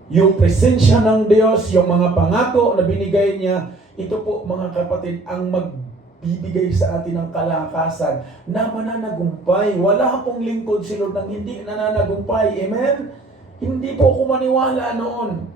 Yung presensya ng Diyos, yung mga pangako na binigay niya, ito po mga kapatid, ang magbibigay sa atin ng kalakasan na mananagumpay. Wala pong lingkod si Lord nang hindi nananagumpay. Amen? Hindi po ako maniwala noon.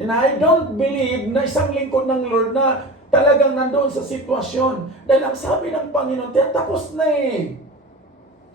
And I don't believe na isang lingkod ng Lord na talagang nandoon sa sitwasyon. Dahil ang sabi ng Panginoon, tapos na eh.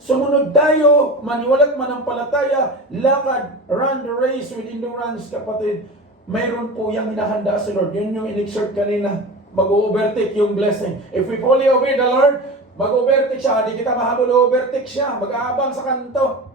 Sumunod tayo, maniwalat manampalataya, lakad, run the race with endurance, kapatid. mayroon po yung hinahanda sa Lord. Yun yung in-exhort kanina. Mag-overtake yung blessing. If we fully obey the Lord, mag-overtake siya. Hindi kita mahabol, overtake siya. Mag-aabang sa kanto.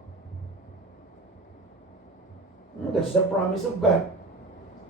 That's the promise of God.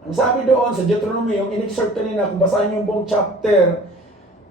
Ang sabi doon sa Deuteronomy, yung in-exhort kanina, kung basahin yung buong chapter,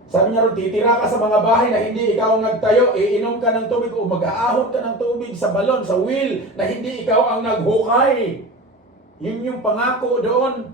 sabi niya ron, titira ka sa mga bahay na hindi ikaw ang nagtayo, iinom ka ng tubig o mag-aahon ka ng tubig sa balon, sa wheel, na hindi ikaw ang naghukay. Yun yung pangako doon.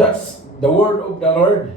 That's the word of the Lord.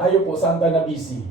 Tayo po, saan tayo na busy?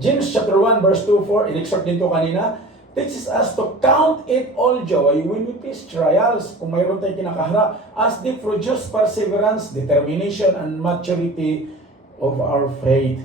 James chapter 1 verse 2-4, in-exhort din to kanina, teaches us to count it all joy when we face trials, kung mayroon tayong kinakaharap, as they produce perseverance, determination, and maturity of our faith.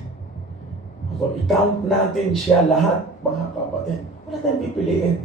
So, i-count natin siya lahat, mga kapatid. Wala tayong pipiliin.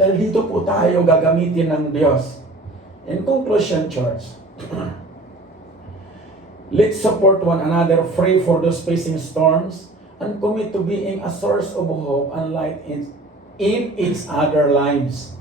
Dahil dito po tayo gagamitin ng Diyos. In conclusion, church, let's support one another, pray for those facing storms, and commit to being a source of hope and light in each other's lives.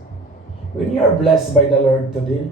When you are blessed by the Lord today,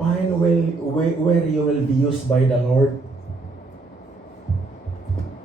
find where you will be used by the Lord.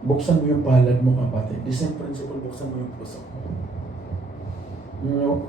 Buksan mo yung palad mo, kapatid. The same principle, buksan mo yung puso mo.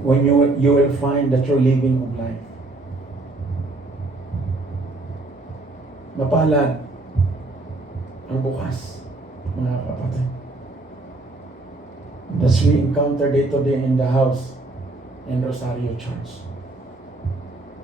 When you will find that you're living of life. Mapalad ang bukas, mga kapatid. That's we encounter day to day in the house in Rosario Church.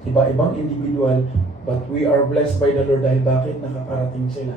Iba-ibang individual, but we are blessed by the Lord dahil bakit nakakarating sila.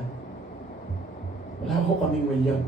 Wala ko kaming milyon.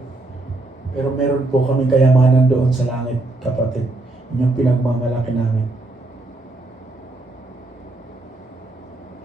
Pero meron po kaming kayamanan doon sa langit, kapatid. Yun yung pinagmamalaki namin.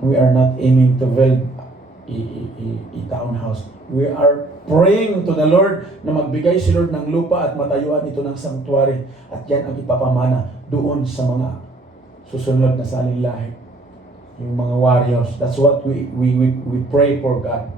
We are not aiming to build a townhouse. We are praying to the Lord na magbigay si Lord ng lupa at matayuan ito ng sanctuary. At yan ang ipapamana doon sa mga susunod na salinlahi. Yung mga warriors. That's what we pray for God.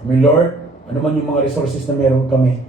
Lord, ano man yung mga resources na meron kami,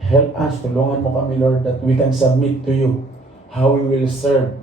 help us, tulungan mo kami, Lord, that we can submit to you how we will serve.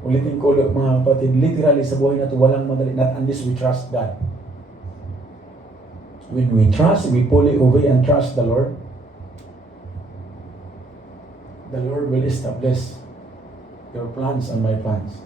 Ulitin ko ulit, mga kapatid, literally sa buhay na ito, walang madali, not unless we trust God. When we trust, we fully obey and trust the Lord will establish your plans and my plans.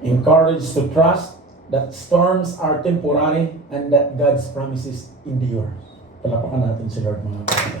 Encourage to trust that storms are temporary and that God's promises endure. Palapakan natin si Lord, mga kapatid.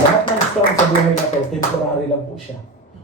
Lahat ng storm sa buhay na ito, temporary lang po siya.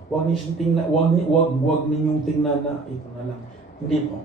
Huwag ninyong tingnan na ito na lang. Hindi po.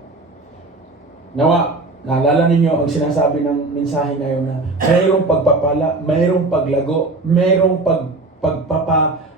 Nawa, naalala ninyo ang sinasabi ng mensahe ngayon na mayroong pagpapala, mayroong paglago, mayroong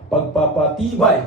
pagpapatibay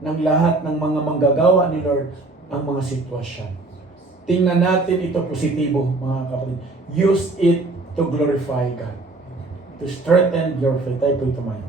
ng lahat ng mga manggagawa ni Lord ang mga sitwasyon. Tingnan natin ito positibo, mga kapatid. Use it to glorify God. To strengthen your faith. Tayo po ito man.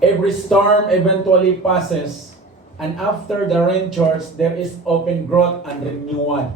Every storm eventually passes, and after the rain, church, there is open growth and renewal.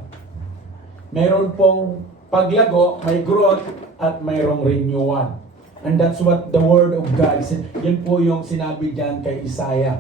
Meron pong paglago, may growth, at mayroong renewal. And that's what the Word of God said. Yun po yung sinabi dyan kay Isaiah.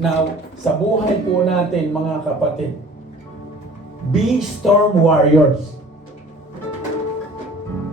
Now, sa buhay po natin, mga kapatid, be storm warriors.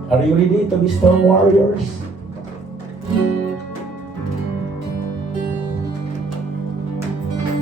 Are you ready to be storm warriors?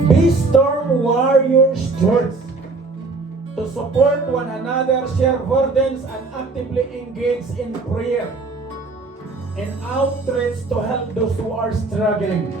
Be storm warriors, church. To support one another, share burdens, and actively engage in prayer and outreach to help those who are struggling.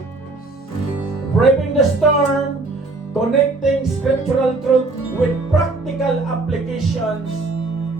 Braving the storm, connecting scriptural truth with practical applications,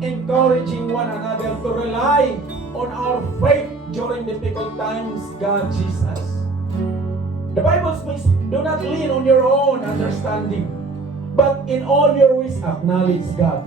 encouraging one another to rely on our faith during difficult times, God Jesus. The Bible speaks, do not lean on your own understanding, but in all your ways acknowledge God.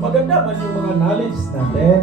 Maganda man yung mga knowledge natin,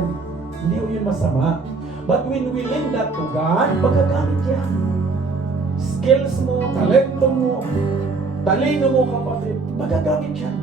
hindi yun masama. But when we lean that to God, magagamit yan. Skills mo, talento mo, talino mo, kapatid, magagamit yan.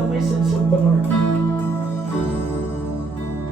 the message of the Lord.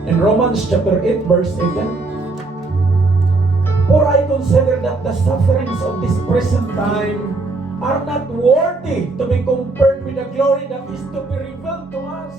In Romans chapter 8, verse 18, for I consider that the sufferings of this present time are not worthy to be compared with the glory that is to be revealed to us.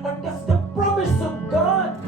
And that's the promise of God.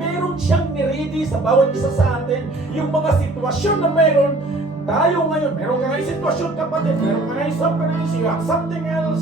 Meron siyang niredy sa bawat isa sa atin. Yung mga sitwasyon na meron tayo ngayon. Meron ka ngayong sitwasyon, kapatid. Meron ka ngayong sufferings. You have something else.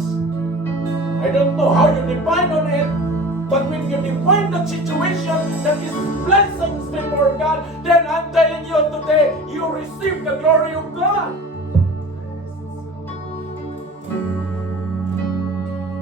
I don't know how you define on it. But when you define that situation that is blessings before God, then I'm telling you today, you receive the glory of God.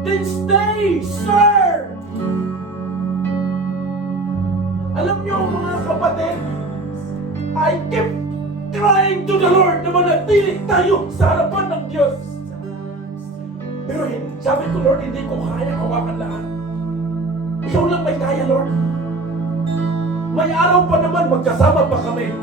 Then stay, serve. Alam niyo mga kapatid, I keep trying to the Lord na manatili tayo sa harapan ng Diyos. Pero sabi ko, Lord, hindi ko kaya hawakan lahat. Ikaw lang may kaya, Lord. May araw pa naman, magkasama pa kami.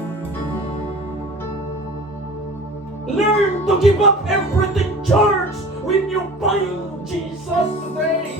Learn to give up everything, church, when you find Jesus today.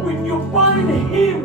When you find Him,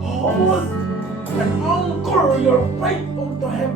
hold and anchor your faith unto Him.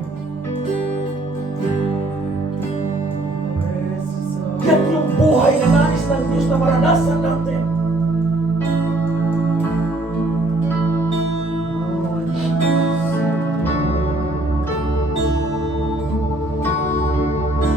Yan yung buhay na nais ng Diyos na maranasan natin.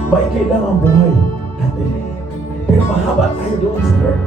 Maikli lang ang buhay natin. Pero mahaba tayo doon sa Lord.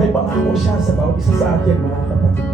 May pangako siya sa bawat isa sa atin, mga kapatid.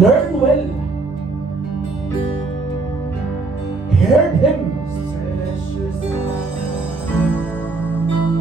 Learn well. Hear Him.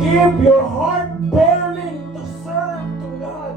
Keep your heart burning to serve to God.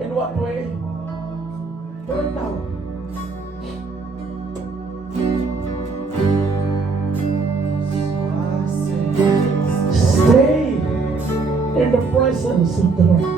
In what way? Right now. Stay in the presence of the Lord.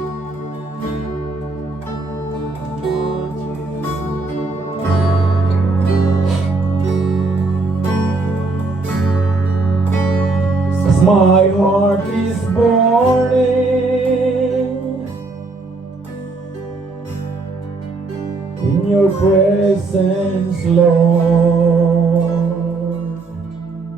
My heart is burning in your presence, Lord.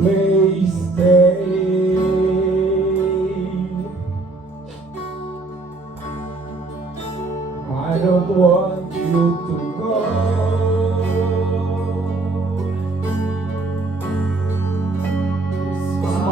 Please stay. I don't want you to go.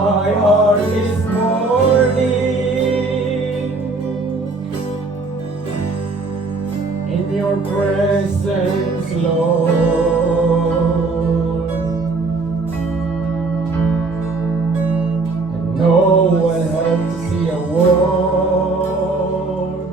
My heart is mourning in your presence, Lord. And no one had to see a word,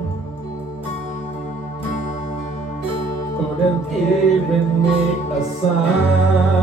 couldn't even make a sound.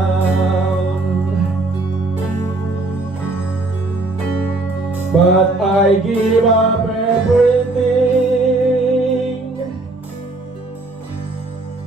But I give up everything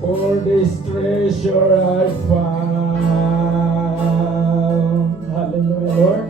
for this treasure I found. Hallelujah, Lord.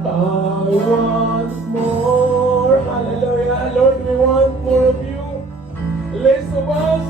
I want more. Hallelujah, Lord, we want more of you. Less of us.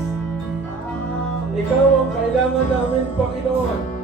Ikaw ang kailangan namin, Panginoon.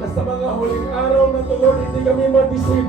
Na sa mga huling araw na to, Lord, hindi kami ma-deceive.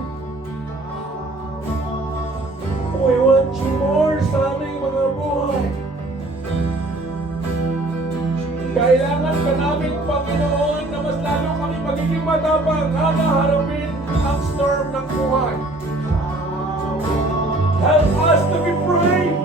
We want you more sa aming mga buhay. Kailangan ka namin, Panginoon, na mas lalo kami magiging matapang na harapin ang storm ng buhay. Help us to be brave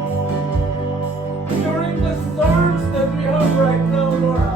during the storms that we have right now, Lord.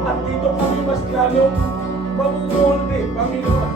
At dito kami mas lalong mamumuldi, Panginoon.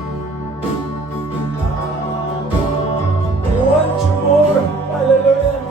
We want you more. Hallelujah.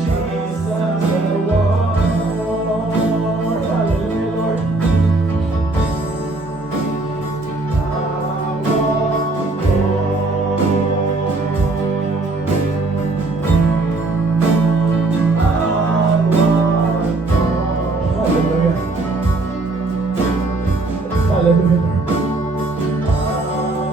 Jesus, I want more. Hallelujah, Lord.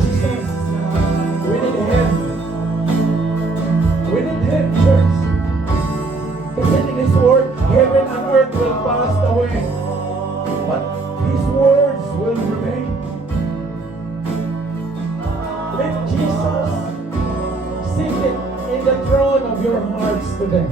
Jesus. We need Him. We need Him, church. He said in His word, heaven and earth will pass away, but His words will remain. Let Jesus sit in the throne of your hearts today.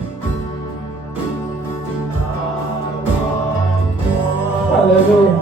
Hallelujah.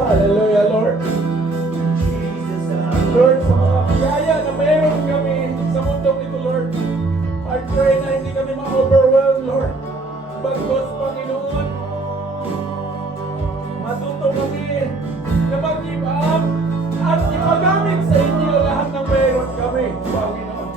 Hallelujah, Lord. Lord, sa mga biyaya na mayroon kami sa mundong ito, Lord, I pray na hindi kami ma-overwhelm, Lord. Bagkos, Panginoon, matuto kami na mag-give up at ipagamit sa inyo lahat ng mayroon kami, Panginoon.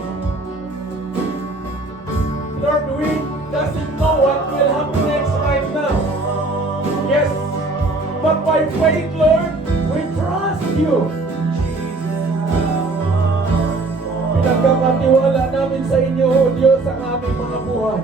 Lord, we doesn't know what will happen next right now. Yes, but by faith, Lord, we trust you. Pinagkakatiwala namin sa inyo, O Diyos, ang aming mga buhay.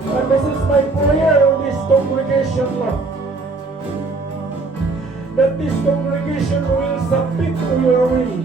And this is my prayer in this congregation, Lord. That this congregation will submit to your will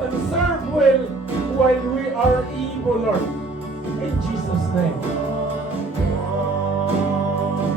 and serve well while we are evil, Lord. In Jesus' name.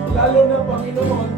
Lalo na, Panginoon,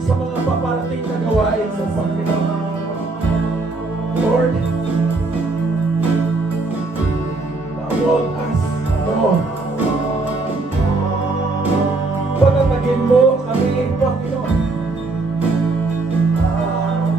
sa mga paparating na gawain sa Panginoon. Lord, bawal us, Lord. Patatagin mo kami, Panginoon.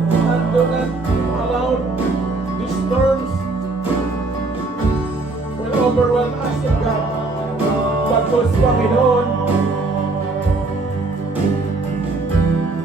And do not allow these storms will overwhelm us, O God. Pagkos, Panginoon,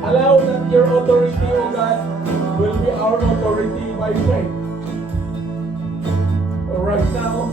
allow that your authority, O God, will be our authority by faith. Right now,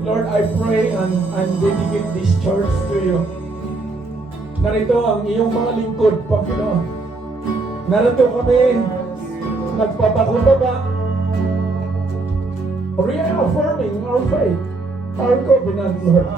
Lord, I pray and dedicate this church to you. Narito ang iyong mga lingkod, Panginoon. Narito kami, nagpapakumbaba, reaffirming our faith, our covenant, Lord.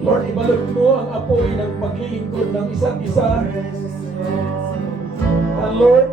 Lord, ibalot mo ang apoy ng paglilingkod ng isa't isa. And Lord,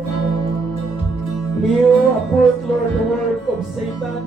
may you uproot, Lord, the work of Satan.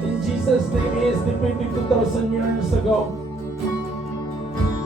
In Jesus' name, He is defeated 2,000 years ago.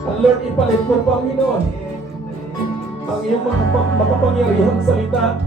And Lord, ipalit mo, Panginoon, ang iyong makapangyarihang salita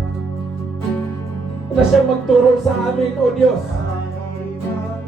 na siyang magturo sa amin, O Diyos,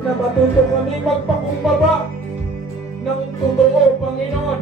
na matuto kami magpakumbaba ng totoo, Panginoon,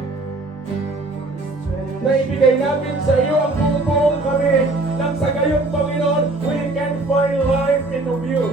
na ibigay namin sa iyo ang buong kami nang sa gayon, Panginoon, we can find life in you.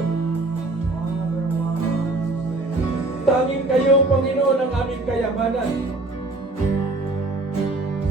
Tanging kayo, Panginoon, ang aming kayamanan.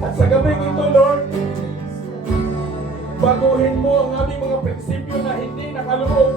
At sa gabing ito, Lord, baguhin mo ang aming mga prinsipyo na hindi nakaloob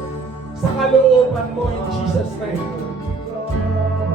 sa kalooban mo in Jesus' name.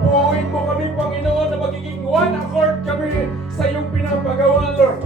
Buuin mo kami, Panginoon, na magiging one accord kami sa iyong pinapagawa, Lord.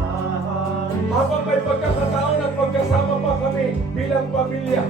Habang may pagkakataon at pagkasama pa kami bilang pamilya.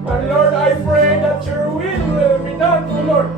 And Lord, I pray that your will be done, O Lord.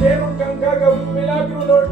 Meron kang gagawing milagro, Lord,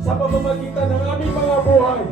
sa pamamagitan ng aming mga buhay.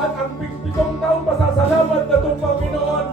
At ang 7 taong pasasalamat na itong Panginoon,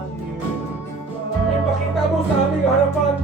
ipakita mo sa aming harapan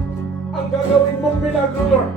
ang gagawin mong milagro, Lord.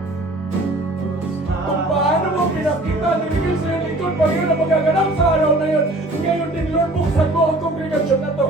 Kung paano mo pinakita, nilagay sa iyong lingkod, Panginoon, na magaganap sa araw na yun. Ngayon din, Lord, buksan mo ang kongregasyon na to.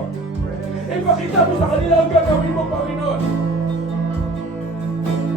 Ipakita mo sa kanila ang gagawin mo, Panginoon.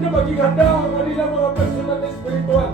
Na maging handa ang kanilang mga personal na spiritual.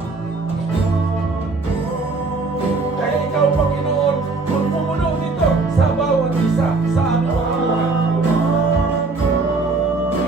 Kaya ikaw, Panginoon, magmumuno dito sa bawat isa sa aming mga buhay.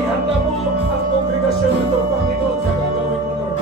Ihanda mo ang kongregasyon nito, Panginoon, sa gagawin mo, Lord.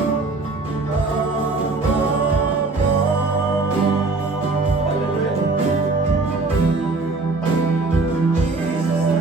Hallelujah.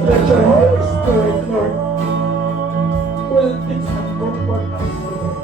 Let your Holy Spirit, Lord, will teach and comfort us today.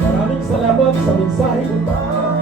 Maraming salamat sa mensahe ng Panginoon.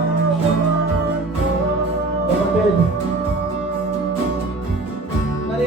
Kapatid,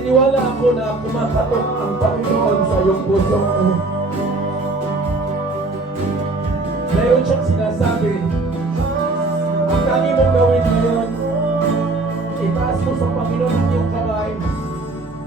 naniniwala ako na kumakatok ang Panginoon sa iyong puso. Mayroon siyang sinasabi, ang tangi mong gawin ngayon, itaas mo sa Panginoon ang iyong kamay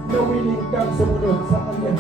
na willing kang sumunod sa Kanya.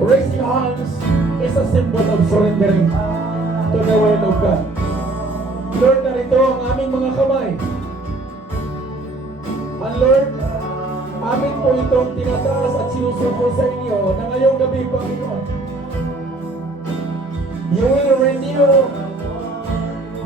Raising hands is a symbol of surrendering to the will of God. Lord, narito ang aming mga kamay. And Lord, amin po itong tinataas at sinusuko sa inyo na ngayong gabi, Panginoon. You will renew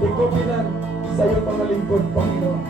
the covenant sa iyong mga lingkod, Panginoon.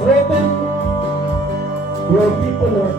Strengthen your people, Lord,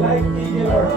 like eagle, Lord.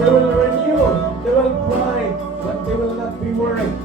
They will renew, they will fly, but they will not be worried.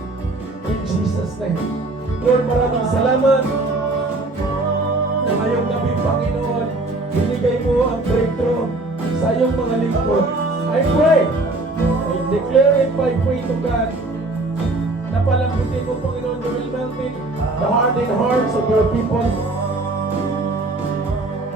In Jesus' name. Lord, maraming salamat na ngayong gabi, Panginoon, binigay mo ang breakthrough sa iyong mga lingkod. I pray, I declare it by faith to God, na palambutin mo, Panginoon, you will melt the hardened hearts of your people.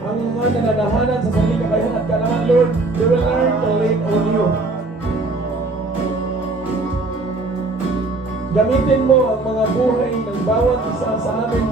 Ang mga nananahanan sa sarili kakayahan at kailangan, Lord, they will learn to lean on you. Gamitin mo ang mga buhay ng bawat isa sa amin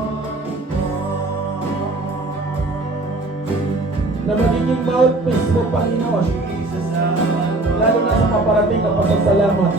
na magiging mouthpiece mo, Panginoon, lalo na sa paparating na pasasalamat.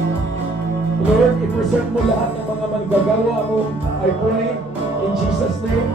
Lord, i-preserve mo lahat ng mga manggagawa mo. I pray in Jesus' name.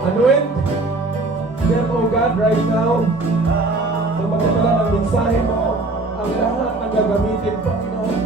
Anoint them, O God, right now, na magdadala ng mensahe mo, ang lahat ng gagamitin, Panginoon.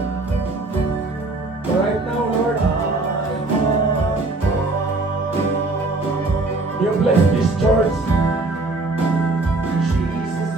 Right now, Lord, you bless this church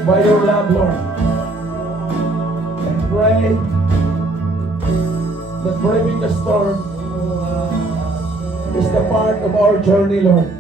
by your love, Lord. And pray that braving the storm is the part of our journey, Lord.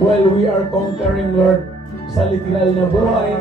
While we are conquering, Lord, sa literal na buhay,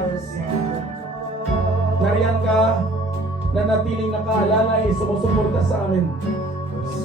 nariyan ka na natiling nakaalala ay sumusuporta sa amin.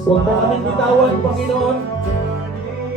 Huwag mo kaming bitawan, Panginoon.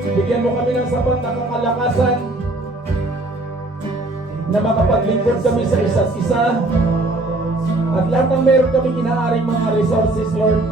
Bigyan mo kami ng sapat na kakalakasan na makapaglingkod kami sa isa't isa at lahat ng meron kami inaaring mga resources, Lord,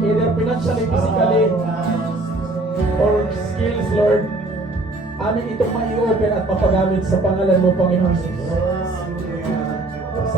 either financially, physically, or skills, Lord, amin itong mai-open at mapagamit sa pangalan mo, Panginoon.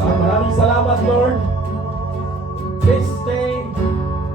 Maraming salamat, Lord. Please stay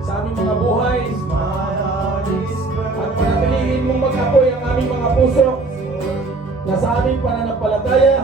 sa aming mga buhay at panatilihin mong mag-apoy ang aming mga puso na sa aming pananampalataya,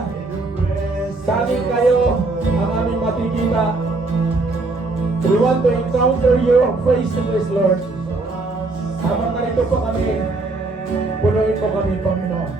sa aming kayo ang aming matikita. We want to encounter your face to face, Lord. Habang narito pa kami, punuin mo kami, Panginoon.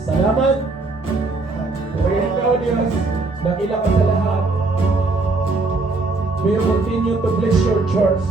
Salamat. Purihin ka, O Diyos. Dakila ka sa lahat. May you continue to bless your church.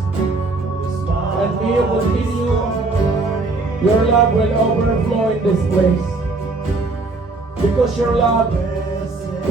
And may you continue, your love will overflow in this place. Because your love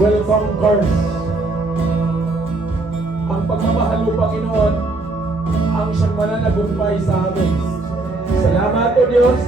will conquer. Ang pagmamahal mo, Panginoon, ang siyang mananagumpay sa amin. Salamat, O Diyos.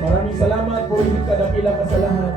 Maraming salamat. Purihin ka, dakila ka sa lahat.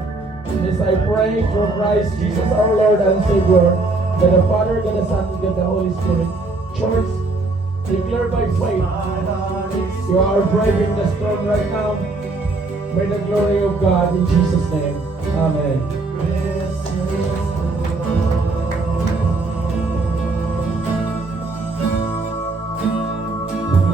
This I pray through Christ Jesus our Lord and Savior, that the Father, God the Son, God the Holy Spirit. Church, declare by faith, you are braving the storm right now by the glory of God in Jesus' name. Amen. Amen.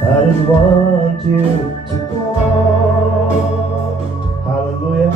I just want you to go on. Hallelujah.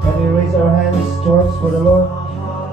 Can we raise our hands, church, for the Lord?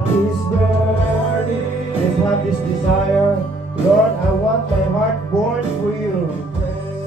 He's burning. Let's have this desire. Lord, I want my heart born for you.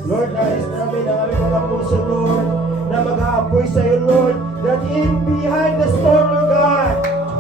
Lord, nais namin ang aming mga puso, Lord, na mag-aapoy sa iyo, Lord, that in behind the storm, Lord God,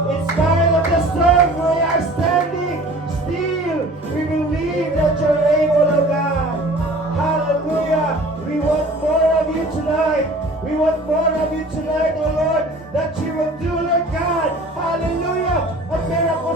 in spite of the storm, we are standing still. We believe that you're able, Lord God. Hallelujah. We want more of you tonight. We want more of you tonight, oh Lord, that you will do, Lord God,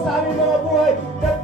sa aming mga buhay. That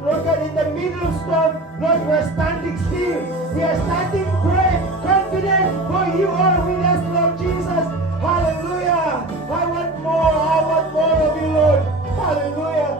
Lord God, in the middle of storm, Lord, we are standing still. We are standing great, confident, for you are with us, Lord Jesus. Hallelujah. I want more of you, Lord. Hallelujah.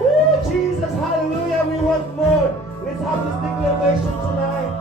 Oh, Jesus, hallelujah. We want more. Let's have this declaration tonight.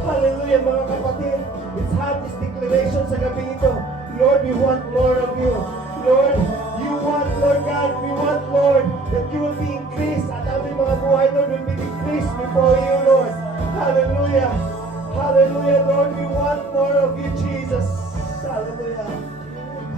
Hallelujah, mga kapatid. Let's have this declaration sa gabi ito. Lord, we want more of you. Lord, you want, Lord God, we want, Lord, that you will be increased at aming mga buhay, Lord, will be decreased before you, Lord. Hallelujah. Hallelujah, Lord, we want more of you, Jesus. Hallelujah.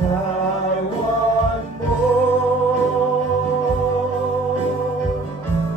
I want more.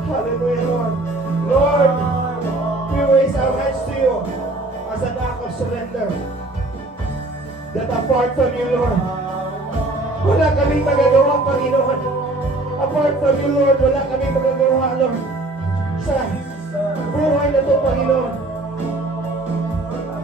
Hallelujah, Lord. Lord, we raise our hands to you as an act of surrender. That apart from you, Lord, wala kaming magagawa, Panginoon. Apart from you, Lord, wala kaming magagawa, Lord. Sa buhay na to, Panginoon.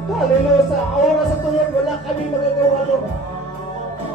Hallelujah. Sa oras sa tulad, wala kaming magagawa, Lord.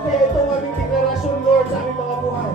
Kaya itong aming deklarasyon, Lord, sa aming mga buhay.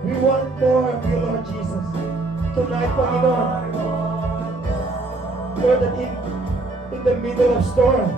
We want more of you, Lord Jesus. Tonight, Panginoon. Lord, that in the middle of storm,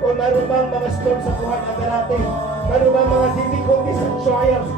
o mayroon bang mga storm sa buhay na darating, mayroon bang mga difficulties and trials,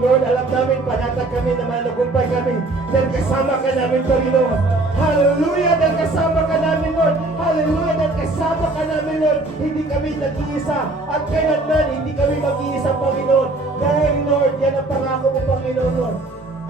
Lord, alam namin, panatag kami na manugumpay kami, dahil kasama ka namin, Panginoon. Hallelujah, dahil kasama ka namin, Lord. Hallelujah, dahil kasama ka namin, Lord. Hindi kami nag-iisa, at kailanman, hindi kami mag-iisa, Panginoon. Dahil, Lord, yan ang pangako mo, Panginoon, Lord.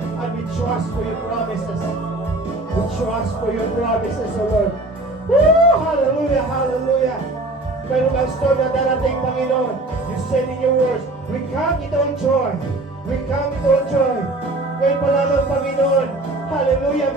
And we trust for your promises. We trust for your promises, O Lord. Woo! Hallelujah, hallelujah. Mayroon ang storm na darating, Panginoon. You said in your words, we count it all joy. We count it all joy. Ngayon pa lamang, Panginoon. Hallelujah.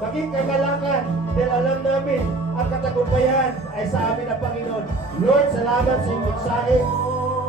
Maging kagalakan. Dahil alam namin, ang katagumpayan ay sa amin na Panginoon. Lord, salamat sa iyong mensahe.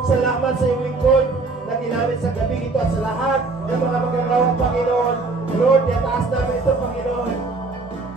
Salamat sa iyong lingkod na ginamit sa gabi ito at sa lahat ng mga magagawa, Panginoon. Lord, yataas namin ito, Panginoon.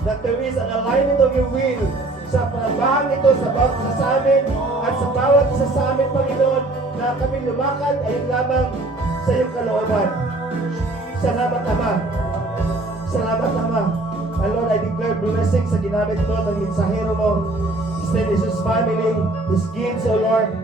That there is an alignment of your will sa panabahang ito sa bawat isa sa amin at sa bawat isa sa amin, Panginoon, na kami lumakad ay lamang sa iyong kalooban. Salamat, Ama. Salamat, Ama. And Lord, I declare blessing sa ginamit mo ng mensahero mo. Extend his family, his kids, O Lord,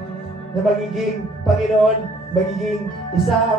na magiging, Panginoon, magiging isa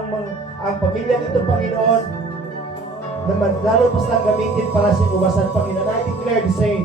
ang pamilya nito, Panginoon, na lalo pa silang gamitin para sa umasan, Panginoon. I declare the same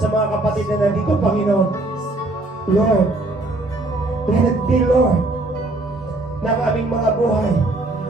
sa mga kapatid na nandito, Panginoon. Lord, let it be, Lord, ng aming mga buhay,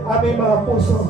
aming mga puso,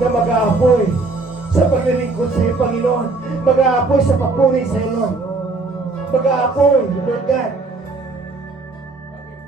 na mag-aapoy sa paglilingkod sa iyo, Panginoon. Mag-aapoy sa papuri sa iyo, Lord. Mag-aapoy, Lord God,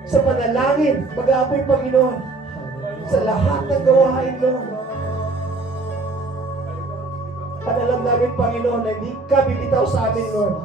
sa panalangin. Mag-aapoy, Panginoon, sa lahat ng gawain, Lord. At alam namin, Panginoon, na hindi ka bibitaw sa amin, Lord.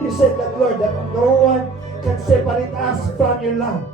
You said that, Lord, that no one can separate us from your love.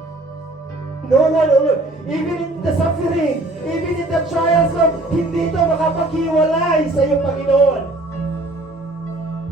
No one, oh Lord, even in the suffering, even in the trials, Lord, hindi ito makapaghiwalay sa iyo, Panginoon.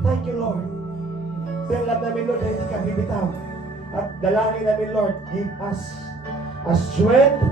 Thank you, Lord. Dahil alam namin, Lord, na hindi ka bibitaw. At dalangin namin, Lord, give us a strength.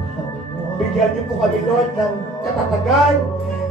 Bigyan niyo po kami, Lord, ng katatagan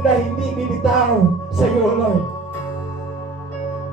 na hindi bibitaw sa iyo, Lord.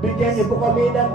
Bigyan niyo po kami ng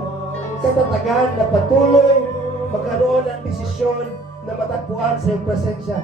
katatagan na patuloy magkaroon ng desisyon na matagpuan sa iyong presensya.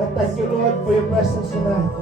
And thank you, Lord, for your presence tonight.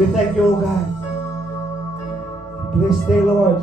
We thank you, O God. Please stay, Lord.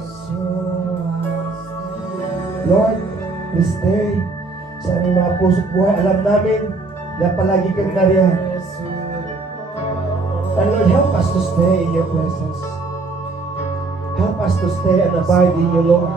Lord, please stay sa aming mga puso't buhay. Alam namin na palagi kang nariyan. And Lord, help us to stay in your presence. Help us to stay and abide in you, Lord.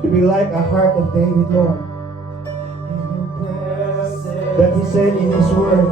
To be like a heart of David, Lord. That he said in his word,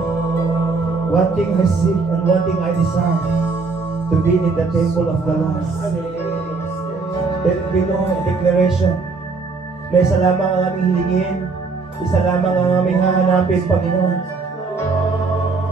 one thing I seek and one thing I desire, to be in the temple of the Lord. Let it be, Lord, a declaration na isa lamang ang aming hilingin, isa lamang ang aming hahanapin, Panginoon.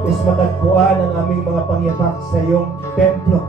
Is matagpuan ang aming mga pangyapak sa iyong templo.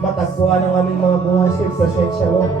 Matagpuan ang aming mga buhay sa iyong presensya, Lord.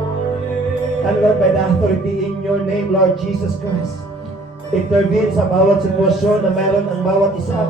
And Lord, by the authority in your name, Lord Jesus Christ, intervene sa bawat sitwasyon na meron ang bawat isa.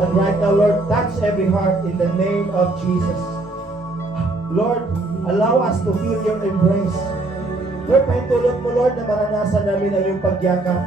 And right now, Lord, touch every heart in the name of Jesus. Lord, allow us to feel your embrace. Lord, pahintulot mo, Lord, na maranasan namin ang iyong pagyakap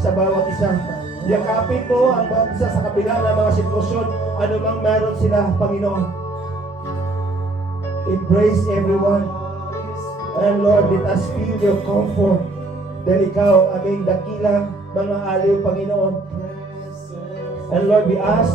sa bawat isa. Yakapin mo ang bawat isa sa kabila ng mga sitwasyon, anumang meron sila, Panginoon. Embrace everyone. And Lord, let us feel your comfort. Dahil ikaw, aming dakilang mga aliw, Panginoon. And Lord, we ask,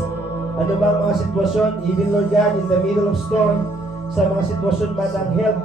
anumang mga sitwasyon, even Lord God, in the middle of storm, sa mga sitwasyon ba ng health,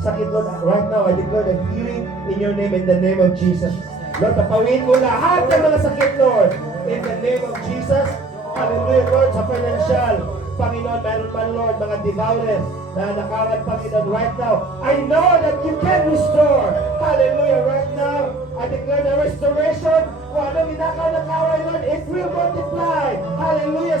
sakit, Lord, right now, I declare the healing in your name, in the name of Jesus. Lord, tapawin mo lahat ng mga sakit, Lord, in the name of Jesus. Hallelujah, Lord, sa financial, Panginoon, meron man, Lord, mga devoured na nakawan, Panginoon, right now. I know that you can restore. Hallelujah, right now, I declare the restoration. Kung anong nakaway, Lord, it will multiply. Hallelujah,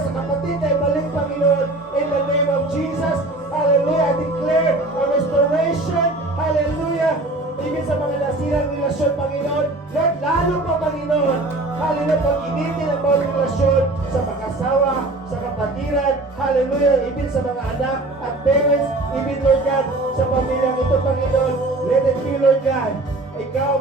sa kapatid ay balik, Panginoon, in the name of Jesus. Hallelujah, I declare a restoration. Hallelujah. Ibig sa mga nasirang relasyon, Panginoon. Lord, lalo pa, Panginoon. Hallelujah, pag-initin ang bawat relasyon sa mag-asawa, sa kapatiran. Hallelujah, ibig sa mga anak at parents. Ibig, Lord God, sa pamilyang ito, Panginoon. Let it be, Lord God. Ikaw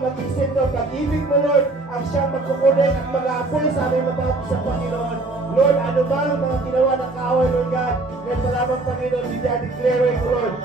maging sentro, pag-ibig mo, Lord, ang siyang magkukunin at mag-aapoy sa aming mabawat sa Panginoon. Lord, ano ba ang mga ginawa ng kaaway, Lord God? Ngayon pa lamang, Panginoon, we are declaring, Lord,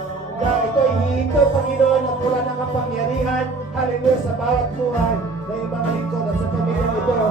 na ito ay hihinto, Panginoon, at wala ng kapangyarihan, hallelujah, sa bawat buhay ng iyong mga lingkod at sa pamilyang ito.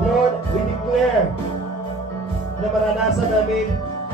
Lord, we declare na maranasan namin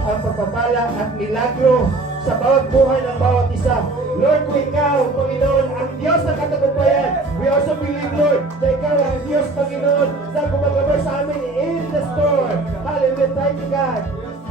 ang pagpapala at milagro sa bawat buhay ng bawat isa. Lord, kung ikaw, Panginoon, ang Diyos ng katagumpayan, we also believe, Lord, na ikaw ang Diyos, Panginoon, na gumagawa sa amin in the storm. Hallelujah, thank you, God.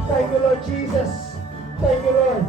Thank you, Lord Jesus. Thank you, Lord.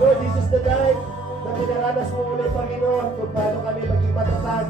Lord, this is the night na pinaranas mo ulit, Panginoon, kung paano kami maging matatag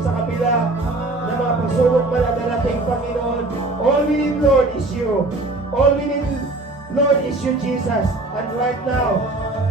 sa kabila ng mga pagsubok man na darating, Panginoon. All we need, Lord, is you. All we need, Lord, is you, Jesus. And right now,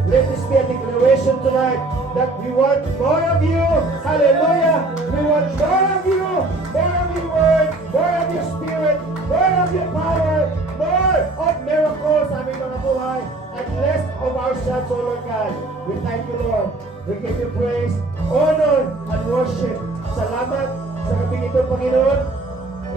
let this be a declaration tonight that we want more of you. Hallelujah. We want more of you. More of your word. More of your spirit. More of your power. More of miracles sa aming mga buhay. And less of ourselves, O Lord God. We thank you, Lord. We give you praise, honor, and worship. Salamat sa gabing ito, Panginoon.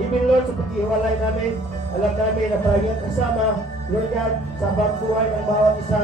Even, Lord, sa paghiwalay namin, alam namin na palaging kasama, Lord God, sa bawat buhay ng bawat isa.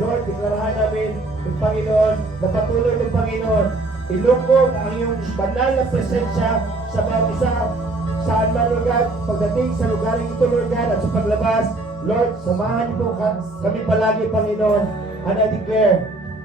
Lord, deklarahan namin ng Panginoon, na patuloy ng Panginoon, ilukog ang iyong banal na presensya sa bawat isa. Saan man, Lord God, pagdating sa lugaring ito, Lord God, at sa paglabas, Lord, samahan niyo kami palagi, Panginoon. And I declare,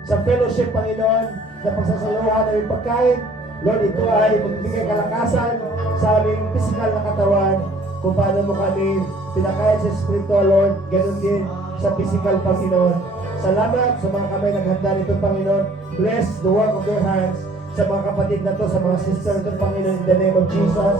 sa fellowship, Panginoon, na pagsasaluhan ng iyong pagkain, Lord, ito ay magbigay kalakasan sa aming physical na katawan, kung paano mo kami pinakain sa spiritual, Lord, ganun din sa physical, Panginoon. Salamat sa mga kamay naghanda nito, Panginoon. Bless the work of their hands sa mga kapatid na to, sa mga sister nito, Panginoon, in the name of Jesus.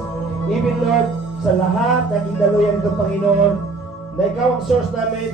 Even, Lord, sa lahat ng indaluyan nito, Panginoon, na ikaw ang source namin.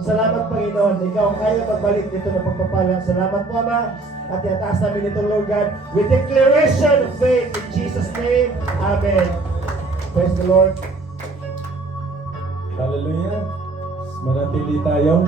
Salamat, Panginoon, na ikaw ang kaya magbalik dito ng pagpapala. Salamat po, Ama, at iataas namin ito, Lord God, with declaration of faith in Jesus' name. Amen. Praise the Lord. Hallelujah. Manatili tayo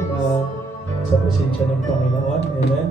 sa presensya ng Panginoon. Amen.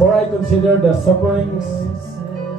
For I consider the sufferings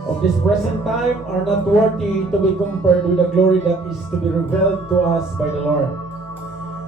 of this present time are not worthy to be compared with the glory that is to be revealed to us by the Lord.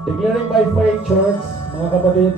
Declaring by faith, church, mga kapatid,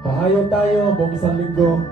hahayaw tayo buong isang linggo.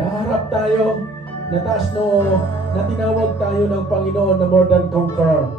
Daharap tayo na taas no, na tinawag tayo ng Panginoon na more than conqueror.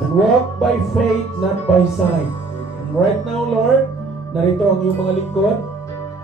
And walk by faith, not by sight. And right now, Lord, narito ang iyong mga lingkod.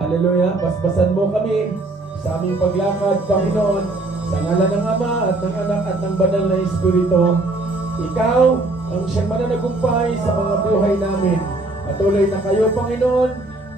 Hallelujah. Basbasan mo kami sa aming paglakad, Panginoon, sa ngalan ng Ama at ng Anak at ng Banal na Espiritu. Ikaw ang siyang mananagumpay sa mga buhay namin. Patuloy na kayo, Panginoon,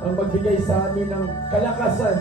ang magbigay sa amin ng kalakasan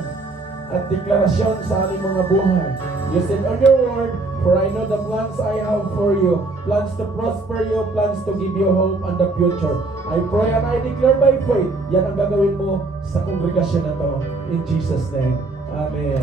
at deklarasyon sa aming mga buhay. You said on your word, for I know the plans I have for you, plans to prosper you, plans to give you hope and the future. I pray and I declare by faith, yan ang gagawin mo sa kongregasyon na to. In Jesus' name. Amen.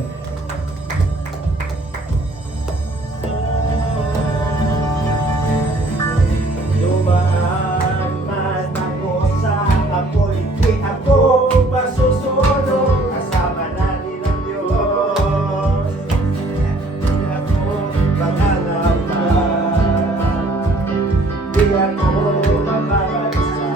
mapapanisa.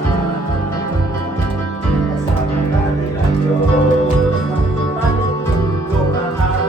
Kasama namin ang Diyos na manunulaan.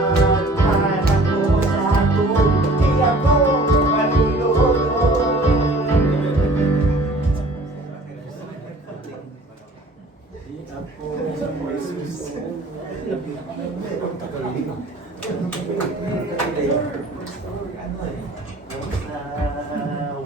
Anak ko sa akin, di ako malulunod.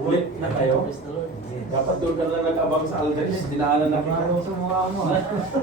Ulit na kayo. Dapat doon ka lang nag-abang sa Algaris. Dinaanan na kita.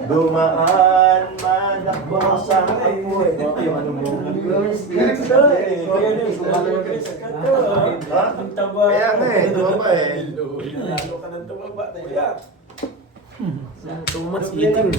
Dumaan man ako sa apoy. Yung ano mo? Ha? Kaya nga eh, tumaba eh. Lalo ka ng tumaba. Kaya. Too much eating.